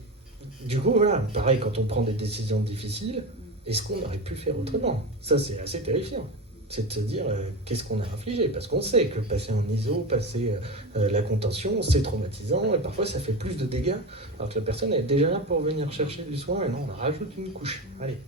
du coup, voilà, pareil, quand on prend des décisions difficiles, est-ce qu'on aurait pu faire autrement? Ça, c'est assez terrifiant. C'est de se dire, qu'est-ce qu'on a infligé? Parce qu'on sait que passer en ISO, passer la contention, c'est traumatisant, et parfois ça fait plus de dégâts, alors que la personne est déjà là pour venir chercher du soin, et non, on rajoute une couche. Allez.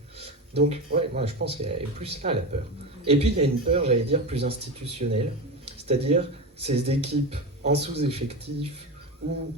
Donc, ouais, moi je pense qu'il y a plus là la peur. Et puis il y a une peur, j'allais dire, plus institutionnelle, c'est-à-dire ces équipes en sous-effectif, ou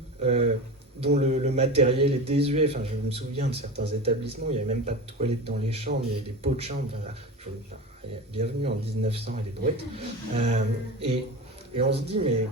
dont le matériel est désuet. Enfin, je me souviens de certains établissements, il n'y avait même pas de toilettes dans les chambres, il y avait des pots de chambre. Bienvenue en 1900 et les brouettes. Et on se dit, mais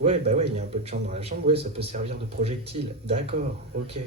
ouais, bah ouais, il y a un pot de chambre dans la chambre, ouais, ça peut servir de projectile. D'accord, ok.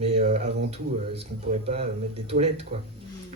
mais avant tout, est-ce qu'on ne pourrait pas mettre des toilettes, quoi?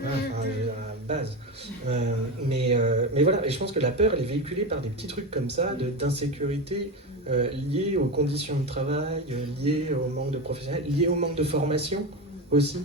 Voilà, enfin, à la base. Mais voilà, et je pense que la peur, elle est véhiculée par des petits trucs comme ça, d'insécurité liés aux conditions de travail, liés au manque de professionnels, liés au manque de formation aussi.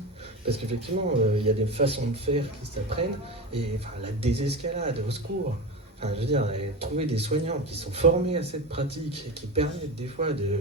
Parce qu'effectivement, il y a des façons de faire qui s'apprennent, et enfin, la désescalade, au secours. Enfin, je veux dire, trouver des soignants qui sont formés à cette pratique et qui permettent des fois de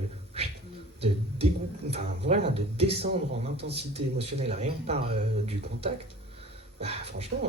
descendre en intensité émotionnelle rien que par du contact, bah, franchement,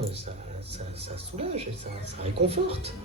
ça soulage et ça réconforte.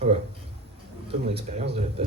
Voilà. Un peu mon expérience de la peur.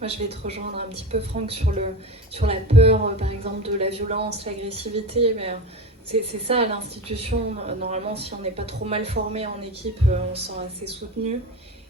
Moi, je vais te rejoindre un petit peu, Franck, sur la peur, par exemple, de la violence, l'agressivité. Mais c'est ça, à l'institution. Normalement, si on n'est pas trop mal formé en équipe, on se sent assez soutenu.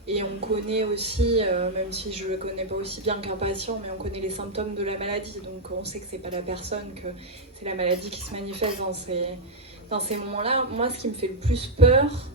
Et on connaît aussi, même si je ne le connais pas aussi bien qu'un patient, mais on connaît les symptômes de la maladie. Donc on sait que ce n'est pas la personne, que c'est la maladie qui se manifeste dans ces moments-là. Moi, ce qui me fait le plus peur,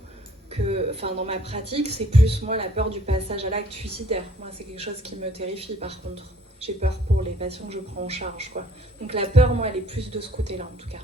dans ma pratique, c'est plus moi la peur du passage à l'acte suicidaire. Moi, c'est quelque chose qui me terrifie par contre. J'ai peur pour les patients que je prends en charge, quoi. Donc la peur, moi, elle est plus de ce côté-là en tout cas.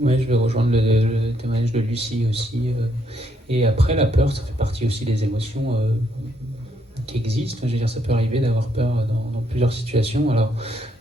Ouais, je vais rejoindre le témoignage de Lucie aussi. Et après, la peur, ça fait partie aussi des émotions qui existent. Je veux dire, ça peut arriver d'avoir peur dans plusieurs situations. Alors,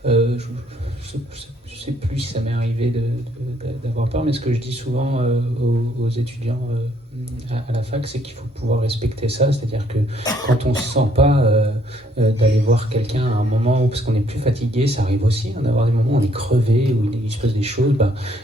je sais plus si ça m'est arrivé d'avoir peur, mais ce que je dis souvent aux étudiants à la fac, c'est qu'il faut pouvoir respecter ça. C'est-à-dire que quand on ne se sent pas d'aller voir quelqu'un à un moment où, parce qu'on est plus fatigué, ça arrive aussi, d'avoir des moments où on est crevé, où il se passe des choses,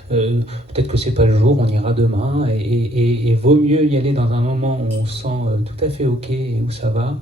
peut-être que c'est pas le jour, on ira demain, et vaut mieux y aller dans un moment où on se sent tout à fait ok et où ça va.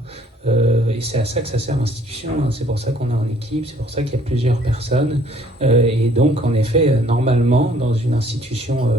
Et c'est à ça que ça sert l'institution, hein. C'est pour ça qu'on est en équipe, c'est pour ça qu'il y a plusieurs personnes. Et donc, en effet, normalement, dans une institution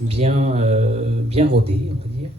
bien rodée, on va dire,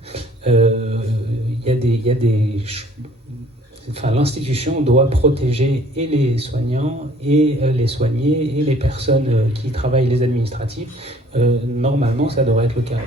l'institution doit protéger et les soignants, et les soignés, et les personnes qui travaillent, les administratifs. Normalement, ça devrait être le cas.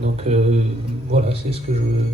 Bon. Donc, voilà, c'est ce que je veux.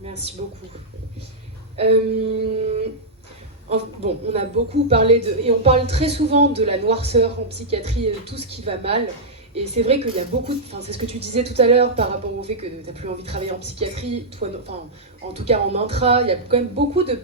Merci beaucoup. On a beaucoup parlé et on parle très souvent de la noirceur en psychiatrie et de tout ce qui va mal. Et c'est vrai qu'il y a beaucoup c'est ce que tu disais tout à l'heure par rapport au fait que tu n'as plus envie de travailler en psychiatrie, en tout cas en intra, il y a quand même beaucoup de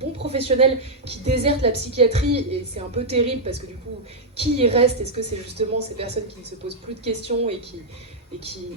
bons professionnels qui désertent la psychiatrie, et c'est un peu terrible parce que du coup, qui y reste? Est-ce que c'est justement ces personnes qui ne se posent plus de questions et qui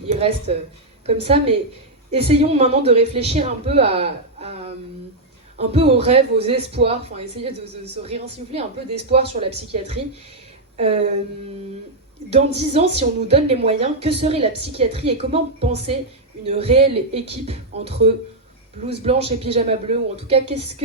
y restent comme ça? Mais essayons maintenant de réfléchir un peu un peu aux rêves, aux espoirs, essayer de se réinsuffler un peu d'espoir sur la psychiatrie. Dans 10 ans, si on nous donne les moyens, que serait la psychiatrie et comment penser une réelle équipe entre blouse blanche et pyjama bleu, ou en tout cas, qu'est-ce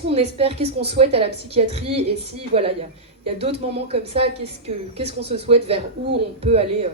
qu'on espère, qu'est-ce qu'on souhaite à la psychiatrie, et si voilà, il y a d'autres moments comme ça, qu'est-ce qu'on se souhaite, vers où on peut aller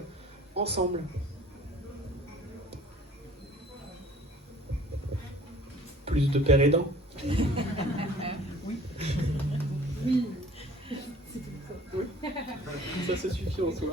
ensemble? Plus de père aidant. Oui. Ça se suffit en soi.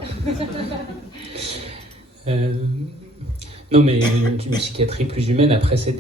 Non, mais une psychiatrie plus humaine, après, c'est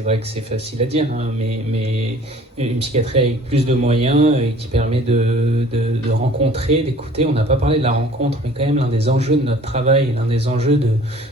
vrai que c'est facile à dire, hein, mais une psychiatrie avec plus de moyens et qui permet de rencontrer, d'écouter. On n'a pas parlé de la rencontre, mais quand même, l'un des enjeux de notre travail, l'un des enjeux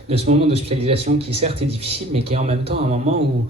de ce moment d'hospitalisation qui, certes, est difficile, mais qui est en même temps un moment où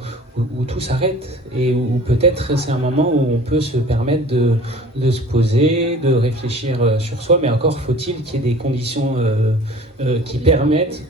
tout s'arrête, et où peut-être c'est un moment où on peut se permettre de se poser, de réfléchir sur soi, mais encore faut-il qu'il y ait des conditions qui permettent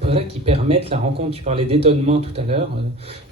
la rencontre. Tu parlais d'étonnement tout à l'heure.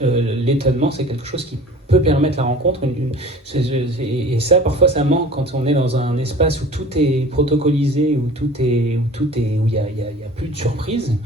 L'étonnement, c'est quelque chose qui peut permettre la rencontre. Et ça, parfois, ça manque quand on est dans un espace où tout est protocolisé, où il y a plus de surprise.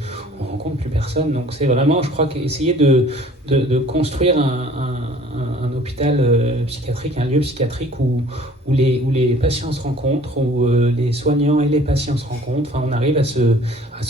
On rencontre plus personne. Donc c'est vraiment, je crois, qu'essayer de construire un hôpital psychiatrique, un lieu psychiatrique où les patients se rencontrent, où les soignants et les patients se rencontrent. Enfin, on arrive à se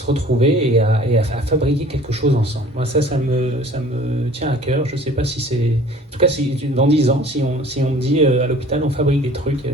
retrouver et à fabriquer quelque chose ensemble. Moi, ça me tient à cœur. Je ne sais pas si c'est... En tout cas, dans 10 ans, si on me dit à l'hôpital, on fabrique des trucs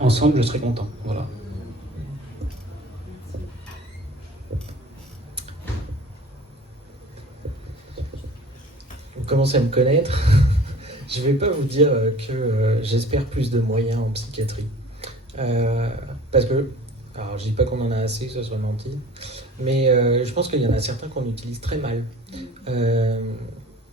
ensemble, je serai content. Voilà. vous commencez à me connaître, je ne vais pas vous dire que j'espère plus de moyens en psychiatrie. Parce que, alors je ne dis pas qu'on en a assez, ce serait menti, mais je pense qu'il y en a certains qu'on utilise très mal.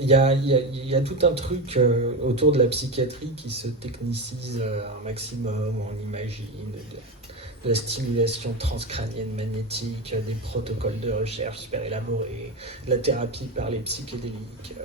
Il y a tout un truc autour de la psychiatrie qui se technicise un maximum, on imagine de la stimulation transcrânienne magnétique, des protocoles de recherche super élaborés, de la thérapie par les psychédéliques.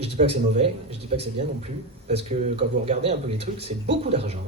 Je dis pas que c'est mauvais, je dis pas que c'est bien non plus, parce que quand vous regardez un peu les trucs, c'est beaucoup d'argent,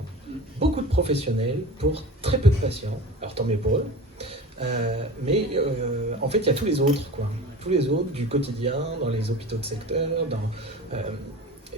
beaucoup de professionnels pour très peu de patients, alors tant mieux pour eux. Mais en fait, il y a tous les autres, quoi. Tous les autres du quotidien, dans les hôpitaux de secteur,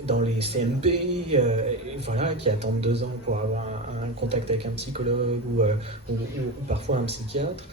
dans les CMP, voilà, qui attendent 2 ans pour avoir un contact avec un psychologue ou parfois un psychiatre.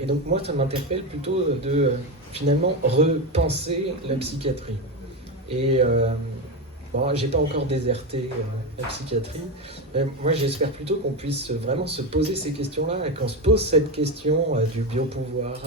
Et donc moi, ça m'interpelle plutôt de finalement repenser la psychiatrie. Et bon, j'ai pas encore déserté la psychiatrie, mais moi j'espère plutôt qu'on puisse vraiment se poser ces questions-là, et qu'on se pose cette question du biopouvoir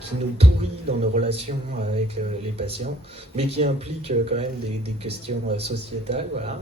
qui nous pourrit dans nos relations avec les patients, mais qui implique quand même des questions sociétales. Voilà.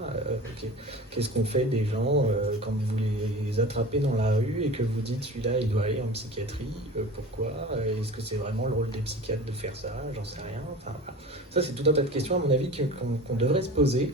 Qu'est-ce qu'on fait des gens quand vous les attrapez dans la rue et que vous dites celui-là il doit aller en psychiatrie, pourquoi est-ce que c'est vraiment le rôle des psychiatres de faire ça? J'en sais rien. Enfin, voilà. Ça c'est tout un tas de questions à mon avis qu'on devrait se poser.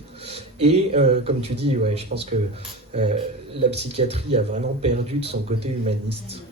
Et comme tu dis, ouais, je pense que la psychiatrie a vraiment perdu de son côté humaniste.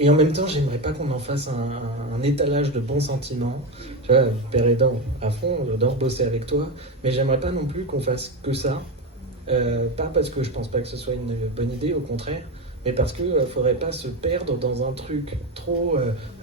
Et en même temps, j'aimerais pas qu'on en fasse un étalage de bons sentiments. Tu vois, père aidant, à fond, j'adore bosser avec toi, mais j'aimerais pas non plus qu'on fasse que ça. Pas parce que je pense pas que ce soit une bonne idée, au contraire, mais parce qu'il ne faudrait pas se perdre dans un truc trop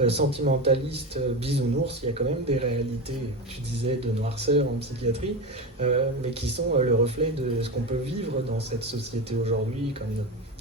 sentimentaliste, bisounours. Il y a quand même des réalités, tu disais, de noirceur en psychiatrie, mais qui sont le reflet de ce qu'on peut vivre dans cette société aujourd'hui, comme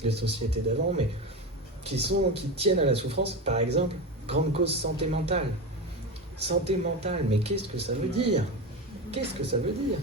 les sociétés d'avant, mais qui tiennent à la souffrance. Par exemple, grande cause santé mentale. Santé mentale, mais qu'est-ce que ça veut dire? Qu'est-ce que ça veut dire?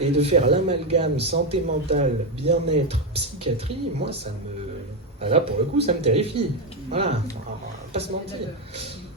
Et de faire l'amalgame santé mentale, bien-être, psychiatrie, moi, ça me... Là, pour le coup, ça me terrifie. Voilà, on va pas se mentir.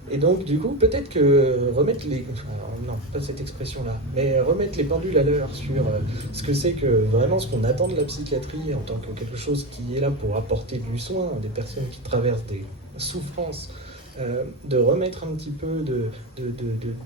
Et donc, du coup, peut-être que remettre les... Alors, non, pas cette expression-là, mais remettre les pendules à l'heure sur ce que c'est que vraiment ce qu'on attend de la psychiatrie en tant que quelque chose qui est là pour apporter du soin à des personnes qui traversent des souffrances, de remettre un petit peu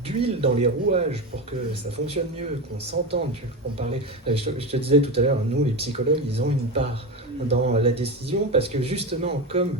d'huile dans les rouages pour que ça fonctionne mieux, qu'on s'entende. On parlait, je te disais tout à l'heure, nous, les psychologues, ils ont une part dans la décision, parce que justement, comme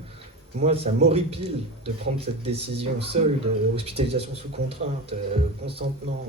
moi, ça m'horripile de prendre cette décision seule d'hospitalisation sous contrainte, consentement,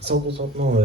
sans consentement,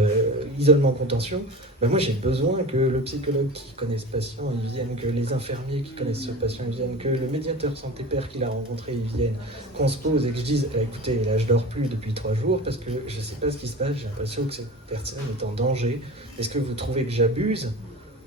isolement, contention. Ben moi, j'ai besoin que le psychologue qui connaît ce patient, il vienne, que les infirmiers qui connaissent ce patient, ils viennent, que le médiateur santé-père qu'il a rencontré, il vienne, qu'on se pose et que je dise, écoutez, là, je dors plus depuis 3 jours parce que je sais pas ce qui se passe, j'ai l'impression que cette personne est en danger. Est-ce que vous trouvez que j'abuse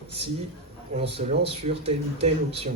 si on se lance sur telle ou telle option?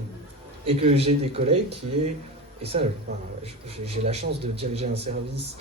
Et que j'ai des collègues qui est... Et ça, j'ai la chance de diriger un service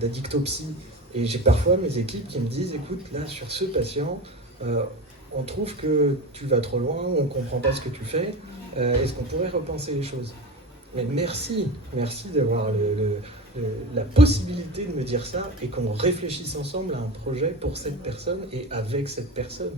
d'addictopsie. Et j'ai parfois mes équipes qui me disent, écoute, là, sur ce patient, on trouve que tu vas trop loin, on ne comprend pas ce que tu fais. Est-ce qu'on pourrait repenser les choses? Mais merci d'avoir la possibilité de me dire ça et qu'on réfléchisse ensemble à un projet pour cette personne et avec cette personne.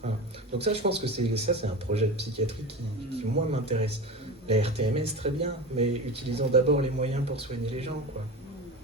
Voilà. Donc ça, je pense que c'est un projet de psychiatrie qui moi, m'intéresse. La RTMS, très bien, mais utilisons d'abord les moyens pour soigner les gens, quoi.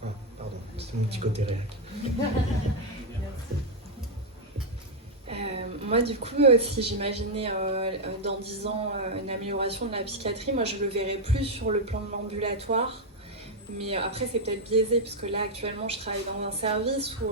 Ah, pardon, c'est mon petit côté réac. Moi, du coup, si j'imaginais dans 10 ans une amélioration de la psychiatrie, moi, je le verrais plus sur le plan de l'ambulatoire. Mais après, c'est peut-être biaisé, parce que là, actuellement, je travaille dans un service où...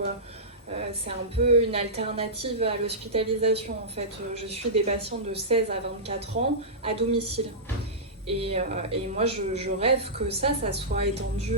c'est un peu une alternative à l'hospitalisation en fait. Je suis des patients de 16 à 24 ans à domicile. Et moi je rêve que ça soit étendu,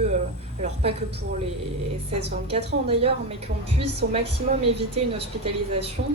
alors pas que pour les 16-24 ans d'ailleurs, mais qu'on puisse au maximum éviter une hospitalisation,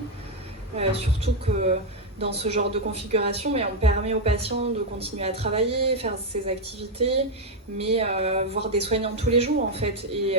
surtout que dans ce genre de configuration, mais on permet aux patients de continuer à travailler, faire ses activités, mais voir des soignants tous les jours en fait. Et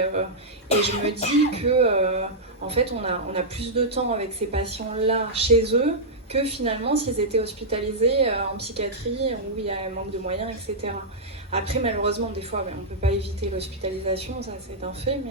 je me dis que en fait on a plus de temps avec ces patients-là chez eux que finalement s'ils étaient hospitalisés en psychiatrie où il y a un manque de moyens, etc. Après, malheureusement, des fois, on ne peut pas éviter l'hospitalisation, ça c'est un fait,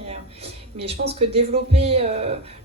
mais je pense que développer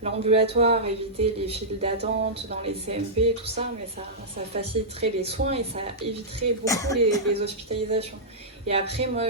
l'ambulatoire, éviter les files d'attente dans les CMP, tout ça, mais ça faciliterait les soins et ça éviterait beaucoup les hospitalisations. Et après, moi,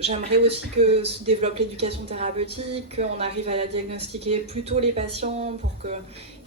j'aimerais aussi que se développe l'éducation thérapeutique, qu'on arrive à la diagnostiquer plus tôt les patients pour que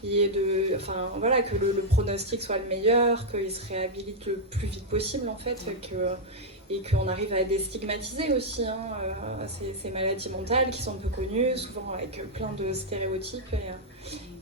que le pronostic soit le meilleur, qu'ils se réhabilitent le plus vite possible en fait, et qu'on arrive à déstigmatiser aussi ces maladies mentales qui sont peu connues, souvent avec plein de stéréotypes.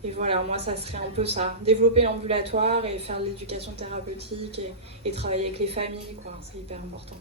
Et voilà, moi ça serait un peu ça, développer l'ambulatoire et faire de l'éducation thérapeutique et travailler avec les familles, quoi. C'est hyper important.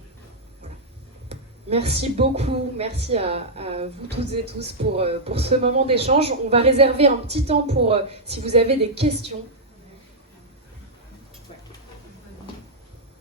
Merci beaucoup, merci à vous toutes et tous pour ce moment d'échange. On va réserver un petit temps pour si vous avez des questions.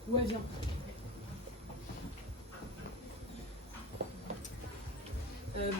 Ouais, viens.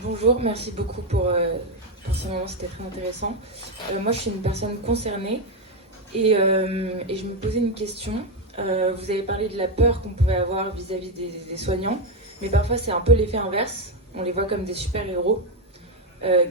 Bonjour, merci beaucoup pour ce moment, c'était très intéressant. Moi, je suis une personne concernée et je me posais une question. Vous avez parlé de la peur qu'on pouvait avoir vis-à-vis des soignants. Mais parfois, c'est un peu l'effet inverse. On les voit comme des super-héros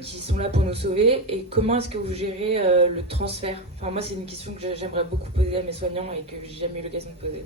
qui sont là pour nous sauver. Et comment est-ce que vous gérez le transfert ? Enfin, moi, c'est une question que j'aimerais beaucoup poser à mes soignants et que j'ai jamais eu l'occasion de poser.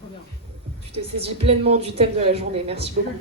Trop bien. Tu te saisis pleinement du thème de la journée. Merci beaucoup.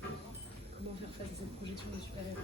Comment faire face à cette projection de super-héros ?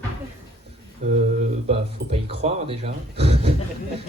Faut pas y croire déjà.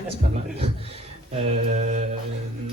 C'est pas mal.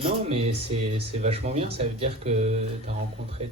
Non, mais c'est vachement bien. Ça veut dire que tu as rencontré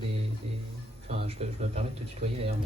Enfin, je me permets de te tutoyer d'ailleurs,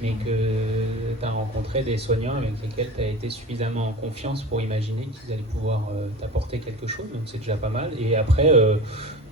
mais que tu as rencontré des soignants avec lesquels tu as été suffisamment en confiance pour imaginer qu'ils allaient pouvoir t'apporter quelque chose, donc c'est déjà pas mal. Et après,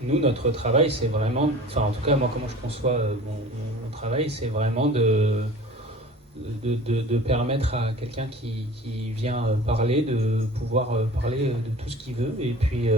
nous, notre travail, c'est vraiment... Enfin, en tout cas, moi, comment je conçois mon travail, c'est vraiment de permettre à quelqu'un qui vient parler, de pouvoir parler de tout ce qu'il veut. Et puis,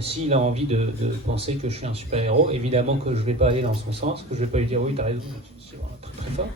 s'il a envie de penser que je suis un super-héros, évidemment que je ne vais pas aller dans son sens, que je ne vais pas lui dire « oui, t'as raison, c'est vraiment très très fort ».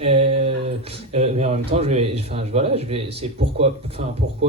Mais en même temps, c'est pourquoi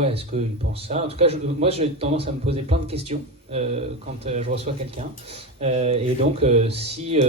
est-ce qu'il pense ça. En tout cas, moi, j'ai tendance à me poser plein de questions quand je reçois quelqu'un. Et donc, si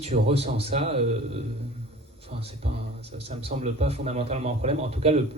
tu ressens ça... Enfin, ça me semble pas fondamentalement un problème. En tout cas, le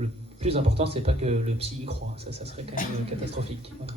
plus important, c'est pas que le psy y croit. Ça serait quand même catastrophique. Voilà.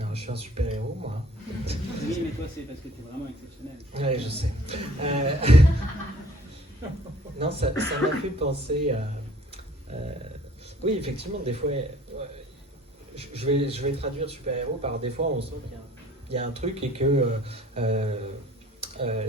Non, je suis un super-héros, moi. Oui, mais toi, c'est parce que tu es vraiment exceptionnel. Oui, je sais. Non, ça m'a fait penser à... Oui, effectivement, des fois... Je vais traduire super-héros par des fois, on sent qu'il y a un truc et que...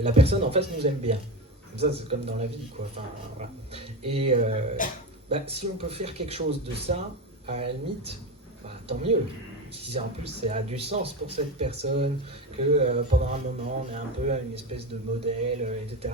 la personne en face nous aime bien. Ça, c'est comme dans la vie, quoi. Enfin, voilà. Et si on peut faire quelque chose de ça, à la limite, tant mieux. Si en plus ça a du sens pour cette personne, que pendant un moment on est un peu à une espèce de modèle, etc.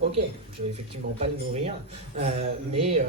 Ok, je vais effectivement pas le nourrir, mais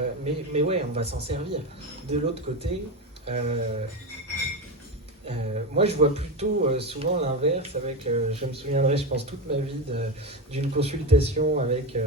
ouais, on va s'en servir. De l'autre côté, moi je vois plutôt souvent l'inverse avec, je me souviendrai je pense toute ma vie d'une consultation avec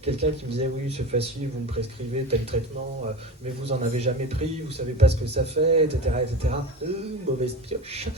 quelqu'un qui me disait oui c'est facile, vous me prescrivez tel traitement mais vous en avez jamais pris, vous savez pas ce que ça fait, etc. Mauvaise pioche.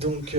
Donc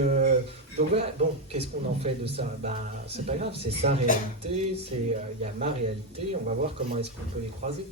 voilà, bon, qu'est-ce qu'on en fait de ça ? C'est pas grave, c'est sa réalité, il y a ma réalité, on va voir comment est-ce qu'on peut les croiser.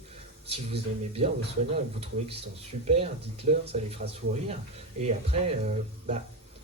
Si vous aimez bien vos soignants et que vous trouvez qu'ils sont super, dites-leur, ça les fera sourire. Et après,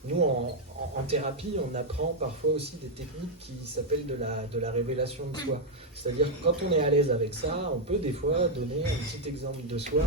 nous, en thérapie, on apprend parfois aussi des techniques qui s'appellent de la révélation de soi. C'est-à-dire que quand on est à l'aise avec ça, on peut des fois donner un petit exemple de soi,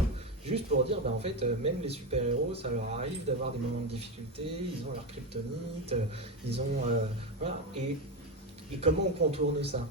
juste pour dire, en fait, même les super-héros, ça leur arrive d'avoir des moments de difficulté, ils ont leur kryptonite, ils ont... voilà. Et comment on contourne ça ?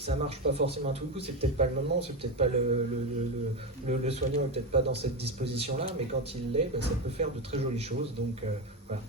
Ça marche pas forcément à tout le coup, c'est peut-être pas le moment, c'est peut-être pas le soignant est peut-être pas dans cette disposition-là, mais quand il l'est, ça peut faire de très jolies choses. Donc voilà.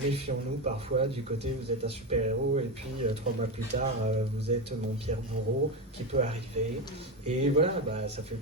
Méfions-nous parfois du côté vous êtes un super-héros et puis 3 mois plus tard vous êtes mon pire bourreau qui peut arriver. Et voilà, ça fait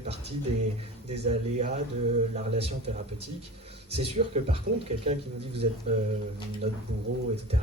partie des aléas de la relation thérapeutique. C'est sûr que par contre, quelqu'un qui nous dit vous êtes notre bourreau, etc.,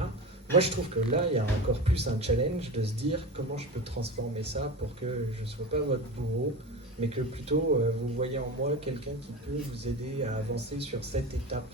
moi, je trouve que là, il y a encore plus un challenge de se dire comment je peux transformer ça pour que je ne sois pas votre bourreau, mais que plutôt vous voyez en moi quelqu'un qui peut vous aider à avancer sur cette étape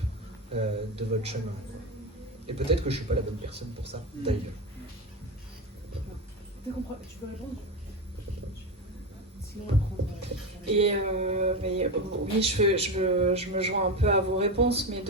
de votre chemin. Et peut-être que je ne suis pas la bonne personne pour ça, d'ailleurs. Tu peux répondre ? Sinon, on va prendre... Et oui, je me joins un peu à vos réponses, mais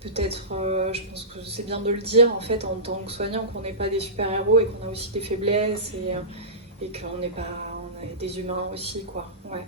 peut-être, je pense que c'est bien de le dire en fait en tant que soignant qu'on n'est pas des super-héros et qu'on a aussi des faiblesses et qu'on est des humains aussi, quoi. Ouais.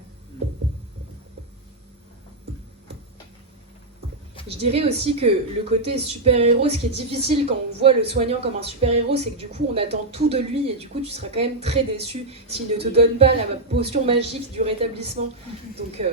Je dirais aussi que le côté super-héros, ce qui est difficile quand on voit le soignant comme un super-héros, c'est que du coup on attend tout de lui et du coup tu seras quand même très déçu s'il ne te donne pas la potion magique du rétablissement. Donc,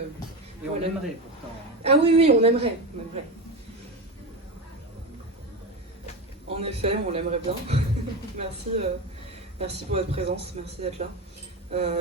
Et on aimerait pourtant. Ah oui, on aimerait. En effet, on l'aimerait bien. Merci pour votre présence, merci d'être là.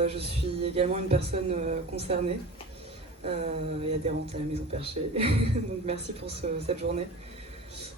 Je suis également une personne concernée et adhérente à la Maison Perchée. Donc merci pour cette journée.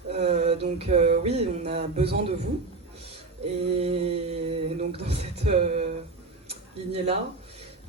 Oui, on a besoin de vous. Et donc dans cette lignée-là,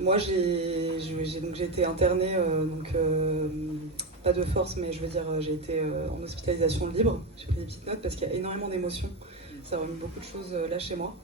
moi j'ai été internée, pas de force, mais je veux dire, j'ai été en hospitalisation libre. J'ai pris des petites notes parce qu'il y a énormément d'émotions. Ça remet beaucoup de choses là chez moi.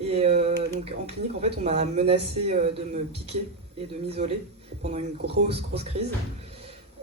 Et donc en clinique, en fait, on m'a menacé de me piquer et de m'isoler pendant une grosse crise.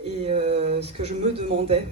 Et ce que je me demandais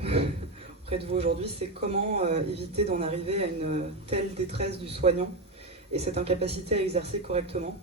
auprès de vous aujourd'hui, c'est comment éviter d'en arriver à une telle détresse du soignant et cette incapacité à exercer correctement,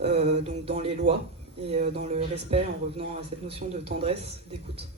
donc dans les lois et dans le respect, en revenant à cette notion de tendresse, d'écoute.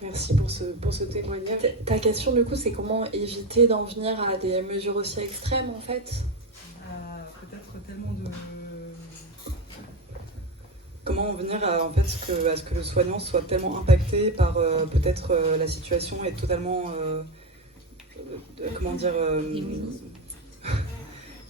Merci pour ce témoignage. Ta question du coup, c'est comment éviter d'en venir à des mesures aussi extrêmes en fait? Peut-être tellement de... Comment en venir à ce que le soignant soit tellement impacté par peut-être la situation et totalement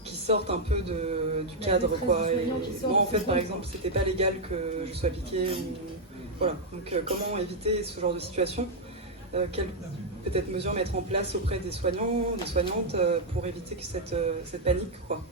qui sortent un peu du cadre, quoi. Et moi en fait par exemple c'était pas légal que je sois piquée ou voilà, donc comment éviter ce genre de situation, quelles peut-être mesures mettre en place auprès des soignants, des soignantes pour éviter que cette panique, quoi.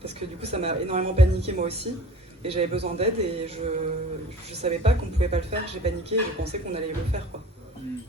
Parce que du coup ça m'a énormément paniqué moi aussi et j'avais besoin d'aide et je savais pas qu'on pouvait pas le faire, j'ai paniqué et je pensais qu'on allait le faire, quoi.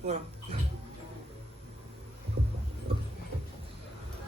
Voilà.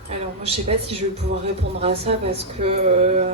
Alors moi je sais pas si je vais pouvoir répondre à ça parce que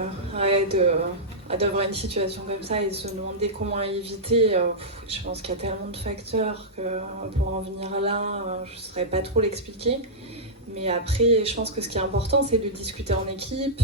d'avoir une situation comme ça et se demander comment éviter, je pense qu'il y a tellement de facteurs que pour en venir là, je ne saurais pas trop l'expliquer. Mais après, je pense que ce qui est important, c'est de discuter en équipe,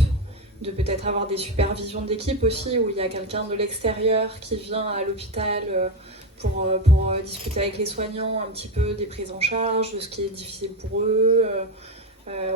de peut-être avoir des supervisions d'équipe aussi, où il y a quelqu'un de l'extérieur qui vient à l'hôpital pour discuter avec les soignants un petit peu des prises en charge, de ce qui est difficile pour eux,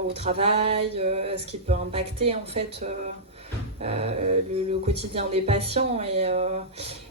au travail, ce qui peut impacter en fait le quotidien des patients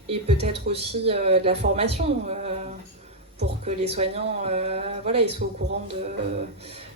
et peut-être aussi de la formation pour que les soignants ils soient au courant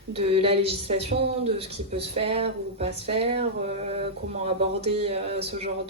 de la législation, de ce qui peut se faire ou pas se faire, comment aborder ce genre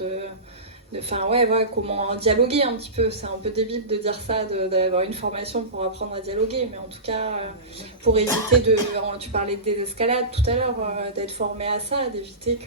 comment dialoguer un petit peu. C'est un peu débile de dire ça, d'avoir une formation pour apprendre à dialoguer, mais en tout cas, pour éviter tu parlais de désescalade tout à l'heure, d'être formé à ça, d'éviter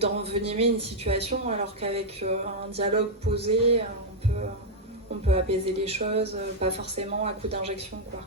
d'envenimer une situation, alors qu'avec un dialogue posé, on peut apaiser les choses, pas forcément à coup d'injection, quoi.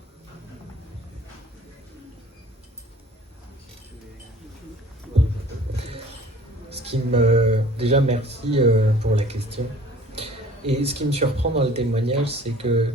Déjà, merci pour la question. Et ce qui me surprend dans le témoignage, c'est que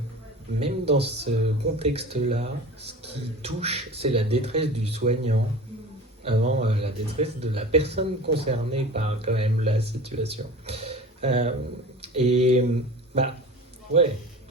même dans ce contexte-là, ce qui touche, c'est la détresse du soignant avant la détresse de la personne concernée par quand même la situation.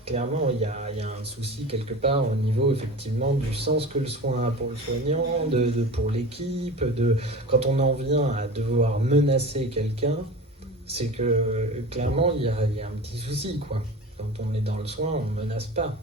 Clairement, il y a un souci quelque part au niveau effectivement du sens que le soin a pour le soignant, pour l'équipe, quand on en vient à devoir menacer quelqu'un, c'est que clairement il y a un petit souci, quoi. Quand on est dans le soin, on ne menace pas.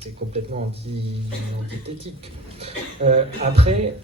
C'est complètement antithétique. Après,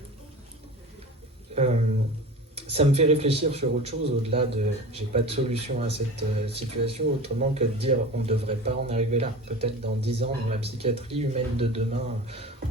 ça me fait réfléchir sur autre chose, au-delà de j'ai pas de solution à cette situation, autrement que de dire on ne devrait pas en arriver là. Peut-être dans 10 ans, dans la psychiatrie humaine de demain,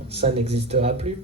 ça n'existera plus.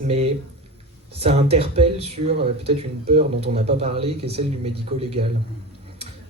Mais ça interpelle sur peut-être une peur dont on n'a pas parlé, qui est celle du médico-légal.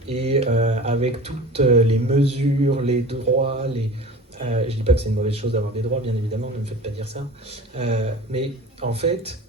Et avec toutes les mesures, les droits, je dis pas que c'est une mauvaise chose d'avoir des droits, bien évidemment, ne me faites pas dire ça. Mais en fait,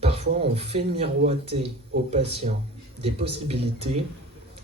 parfois on fait miroiter aux patients des possibilités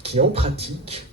qui, en pratique,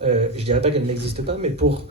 je dirais pas qu'elles n'existent pas, mais pour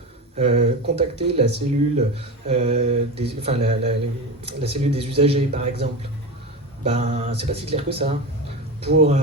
contacter la cellule, la cellule des usagers, par exemple, ben c'est pas si clair que ça. Pour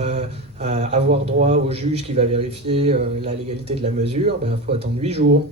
avoir droit au juge qui va vérifier la légalité de la mesure, il faut attendre 8 jours.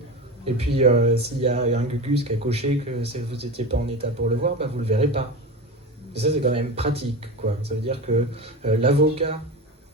Et puis, s'il y a un gugus qui a coché que vous n'étiez pas en état pour le voir, vous ne le verrez pas. Et ça, c'est quand même pratique, quoi. Ça veut dire que l'avocat,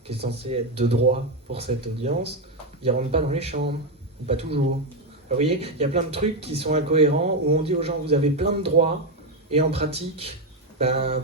qui est censé être de droit pour cette audience, il ne rentre pas dans les chambres, ou pas toujours. Alors, vous voyez, il y a plein de trucs qui sont incohérents, où on dit aux gens, vous avez plein de droits, et en pratique,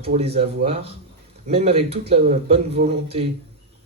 pour les avoir, même avec toute la bonne volonté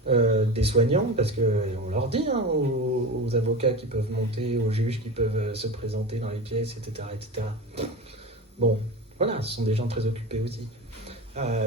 des soignants, parce qu'on leur dit aux avocats qui peuvent monter, aux juges qui peuvent se présenter dans les pièces, etc., etc. Bon, voilà, ce sont des gens très occupés aussi.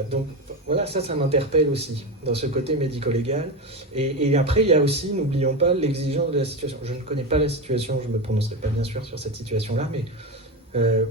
Donc voilà, ça m'interpelle aussi, dans ce côté médico-légal. Et après, il y a aussi, n'oublions pas, l'exigence de la situation. Je ne connais pas la situation, je ne me prononcerai pas bien sûr sur cette situation-là, mais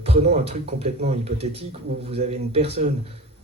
prenons un truc complètement hypothétique où vous avez une personne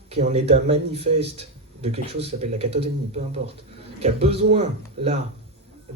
qui est en état manifeste de quelque chose qui s'appelle la catatonie, peu importe, qui a besoin, là,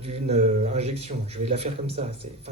d'une injection. Je vais la faire comme ça.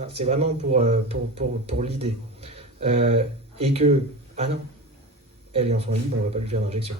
C'est vraiment pour l'idée. Et que, ah non, elle est enfant libre, on ne va pas lui faire d'injection.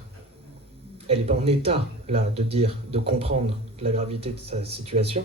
Elle n'est pas en état, là, de comprendre la gravité de sa situation.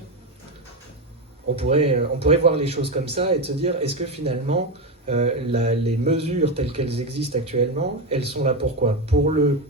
On pourrait voir les choses comme ça et de se dire, est-ce que finalement, les mesures telles qu'elles existent actuellement, elles sont là pour quoi ? Pour le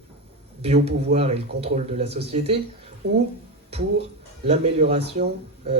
biopouvoir et le contrôle de la société, ou pour l'amélioration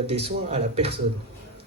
des soins à la personne.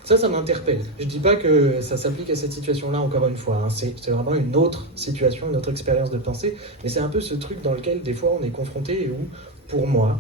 Ça m'interpelle. Je ne dis pas que ça s'applique à cette situation-là, encore une fois. C'est vraiment une autre situation, une autre expérience de pensée, mais c'est un peu ce truc dans lequel, des fois, on est confronté et où, pour moi,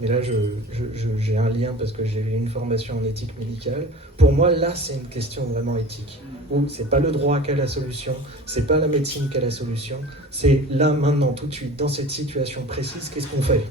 mais là, j'ai un lien parce que j'ai une formation en éthique médicale, pour moi, là, c'est une question vraiment éthique. Où c'est pas le droit qui a la solution, c'est pas la médecine qui a la solution, c'est là, maintenant, tout de suite, dans cette situation précise, qu'est-ce qu'on fait ?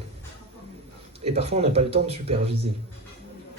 Et parfois, on n'a pas le temps de superviser.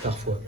Parfois.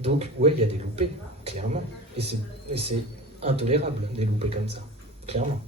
Donc, ouais, il y a des loupés, clairement. Et c'est intolérable, des loupés comme ça. Clairement.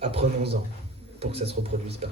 Apprenons-en pour que ça ne se reproduise pas.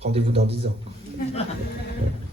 Rendez-vous dans 10 ans.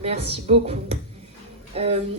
Merci beaucoup.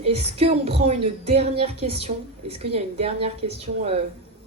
Est-ce qu'on prend une dernière question ? Est-ce qu'il y a une dernière question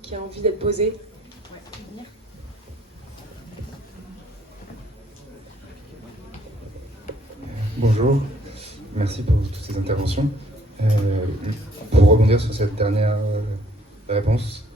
qui a envie d'être posée ? Bonjour, merci pour toutes ces interventions. Pour rebondir sur cette dernière réponse,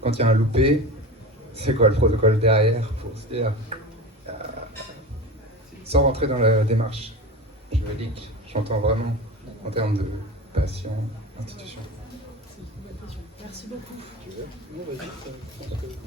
quand il y a un loupé, c'est quoi le protocole derrière pour se dire, sans rentrer dans la démarche juridique, j'entends vraiment en termes de patient, institution. Merci beaucoup.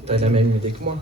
T'as la même idée que moi.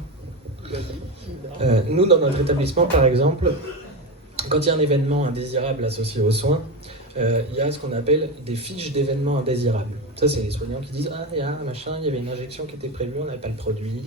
Nous, dans notre établissement, par exemple, quand il y a un événement indésirable associé aux soins, il y a ce qu'on appelle des fiches d'événements indésirables. Ça, c'est les soignants qui disent « Ah, il y a un machin, il y avait une injection qui était prévue, on n'avait pas le produit,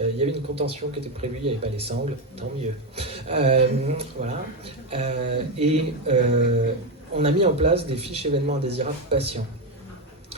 il y avait une contention qui était prévue, il n'y avait pas les sangles, tant mieux. » Voilà. On a mis en place des fiches événements indésirables patients.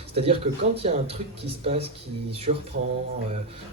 C'est-à-dire que quand il y a un truc qui se passe, qui surprend,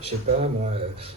je sais pas moi,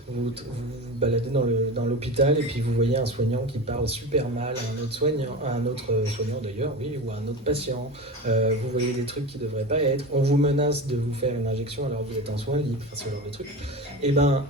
vous vous baladez dans l'hôpital et puis vous voyez un soignant qui parle super mal à un autre soignant d'ailleurs, oui, ou à un autre patient, vous voyez des trucs qui ne devraient pas être, on vous menace de vous faire une injection alors que vous êtes en soins libres, enfin, ce genre de trucs. Et là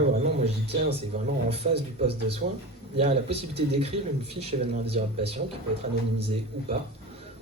vraiment, moi je dis tiens, c'est vraiment en face du poste de soins, il y a la possibilité d'écrire une fiche événement indésirable patient qui peut être anonymisée ou pas,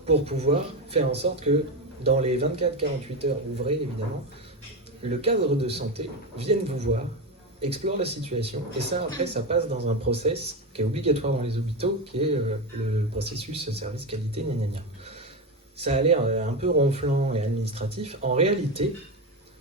pour pouvoir faire en sorte que dans les 24-48 heures ouvrées, évidemment, le cadre de santé vienne vous voir, explore la situation, et ça, après, ça passe dans un process qui est obligatoire dans les hôpitaux, qui est le processus service qualité, gna gna gna. Ça a l'air un peu ronflant et administratif. En réalité,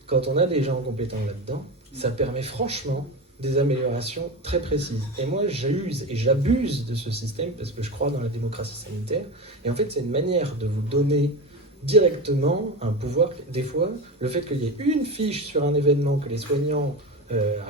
quand on a des gens compétents là-dedans, ça permet franchement des améliorations très précises. Et moi, j'use et j'abuse de ce système parce que je crois dans la démocratie sanitaire. Et en fait, c'est une manière de vous donner directement un pouvoir. Des fois, le fait qu'il y ait une fiche sur un événement que les soignants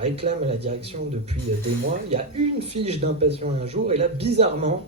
réclament à la direction depuis des mois, il y a une fiche d'un patient un jour, et là, bizarrement,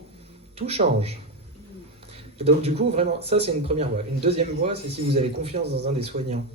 tout change. Et donc, du coup, vraiment, ça, c'est une première voie. Une deuxième voie, c'est si vous avez confiance dans un des soignants,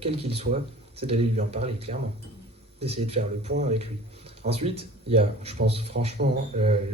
quel qu'il soit, c'est d'aller lui en parler, clairement. D'essayer de faire le point avec lui. Ensuite, il y a, je pense franchement,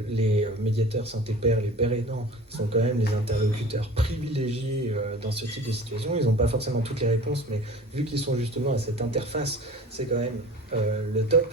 les médiateurs santé-pairs, les pairs aidants, sont quand même les interlocuteurs privilégiés dans ce type de situation. Ils n'ont pas forcément toutes les réponses, mais vu qu'ils sont justement à cette interface, c'est quand même le top.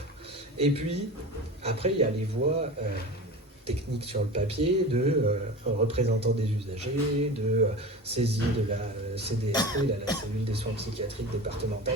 Et puis, après, il y a les voies techniques sur le papier de représentants des usagers, de saisie de la CDSP, la cellule des soins psychiatriques départementale,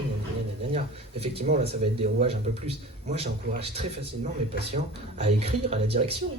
Effectivement, là, ça va être des rouages un peu plus. Moi, j'encourage très facilement mes patients à écrire à la direction.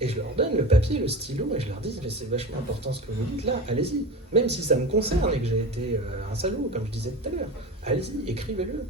Et je leur donne le papier, le stylo, et je leur dis, mais c'est vachement important ce que vous dites là, allez-y. Même si ça me concerne et que j'ai été un salaud, comme je disais tout à l'heure, allez-y, écrivez-le.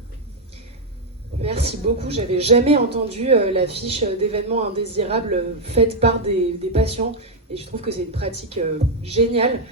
Merci beaucoup. J'avais jamais entendu la fiche d'événements indésirables faite par des patients, et je trouve que c'est une pratique géniale.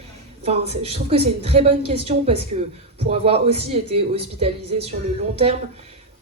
Enfin, je trouve que c'est une très bonne question parce que pour avoir aussi été hospitalisée sur le long terme,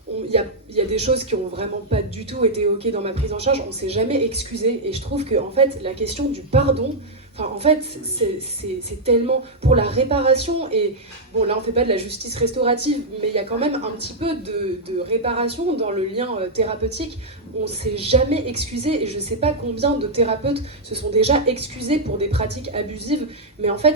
il y a des choses qui ont vraiment pas du tout été ok dans ma prise en charge. On s'est jamais excusé, et je trouve que en fait la question du pardon, enfin en fait c'est tellement pour la réparation. Et bon, là on fait pas de la justice restaurative, mais il y a quand même un petit peu de réparation dans le lien thérapeutique. On s'est jamais excusé, et je sais pas combien de thérapeutes se sont déjà excusés pour des pratiques abusives, mais en fait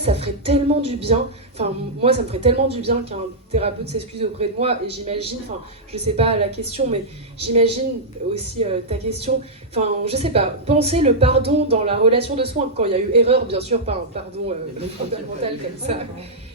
ça ferait tellement du bien. Enfin, moi ça me ferait tellement du bien qu'un thérapeute s'excuse auprès de moi, et j'imagine, enfin je sais pas la question, mais j'imagine aussi ta question, enfin je sais pas, penser le pardon dans la relation de soins, quand il y a eu erreur, bien sûr, pas un pardon fondamental comme ça.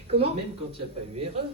Comment ? Même quand il n'y a pas eu erreur.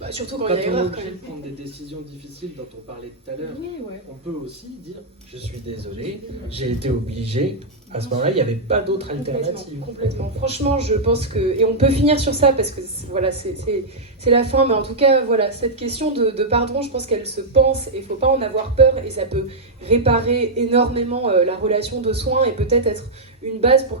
Bah, surtout quand il y a erreur. Quand on est obligé de prendre des décisions difficiles dont on parlait tout à l'heure, oui, ouais. On peut aussi dire je suis désolé, j'ai été obligé. À ce moment-là, il n'y avait pas d'autre alternative. Complètement. Franchement, je pense que... Et on peut finir sur ça, parce que voilà, c'est la fin, mais en tout cas, voilà, cette question de pardon, je pense qu'elle se pense, et il ne faut pas en avoir peur, et ça peut réparer énormément la relation de soins, et peut-être être une base pour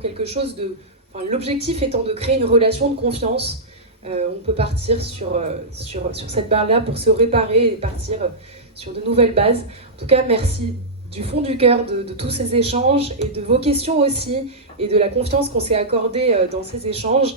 quelque chose de... Enfin, l'objectif étant de créer une relation de confiance. On peut partir sur cette barre-là pour se réparer et partir sur de nouvelles bases. En tout cas, merci du fond du cœur de tous ces échanges, et de vos questions aussi, et de la confiance qu'on s'est accordée dans ces échanges.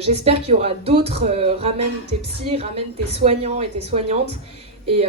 J'espère qu'il y aura d'autres ramène tes psys, ramène tes soignants et tes soignantes. Et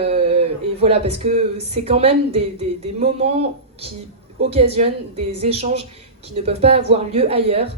voilà, parce que c'est quand même des moments qui occasionnent des échanges qui ne peuvent pas avoir lieu ailleurs.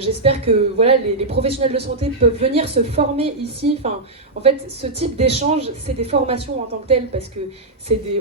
J'espère que voilà, les professionnels de santé peuvent venir se former ici. Enfin, en fait, ce type d'échange, c'est des formations en tant que telles, parce que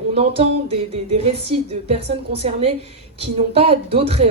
on entend des récits de personnes concernées qui n'ont pas d'autres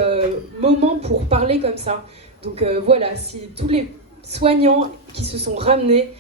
moments pour parler comme ça. Donc voilà, si tous les soignants qui se sont ramenés,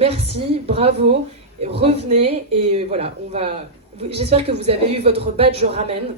merci, bravo, revenez, et voilà, j'espère que vous avez eu votre badge ramène,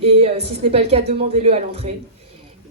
et si ce n'est pas le cas, demandez-le à l'entrée.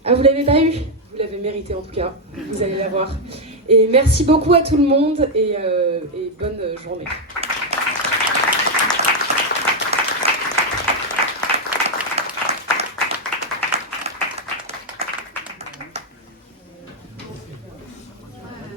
Ah, vous l'avez pas eu ? Vous l'avez mérité en tout cas, vous allez l'avoir. Et merci beaucoup à tout le monde, et bonne journée.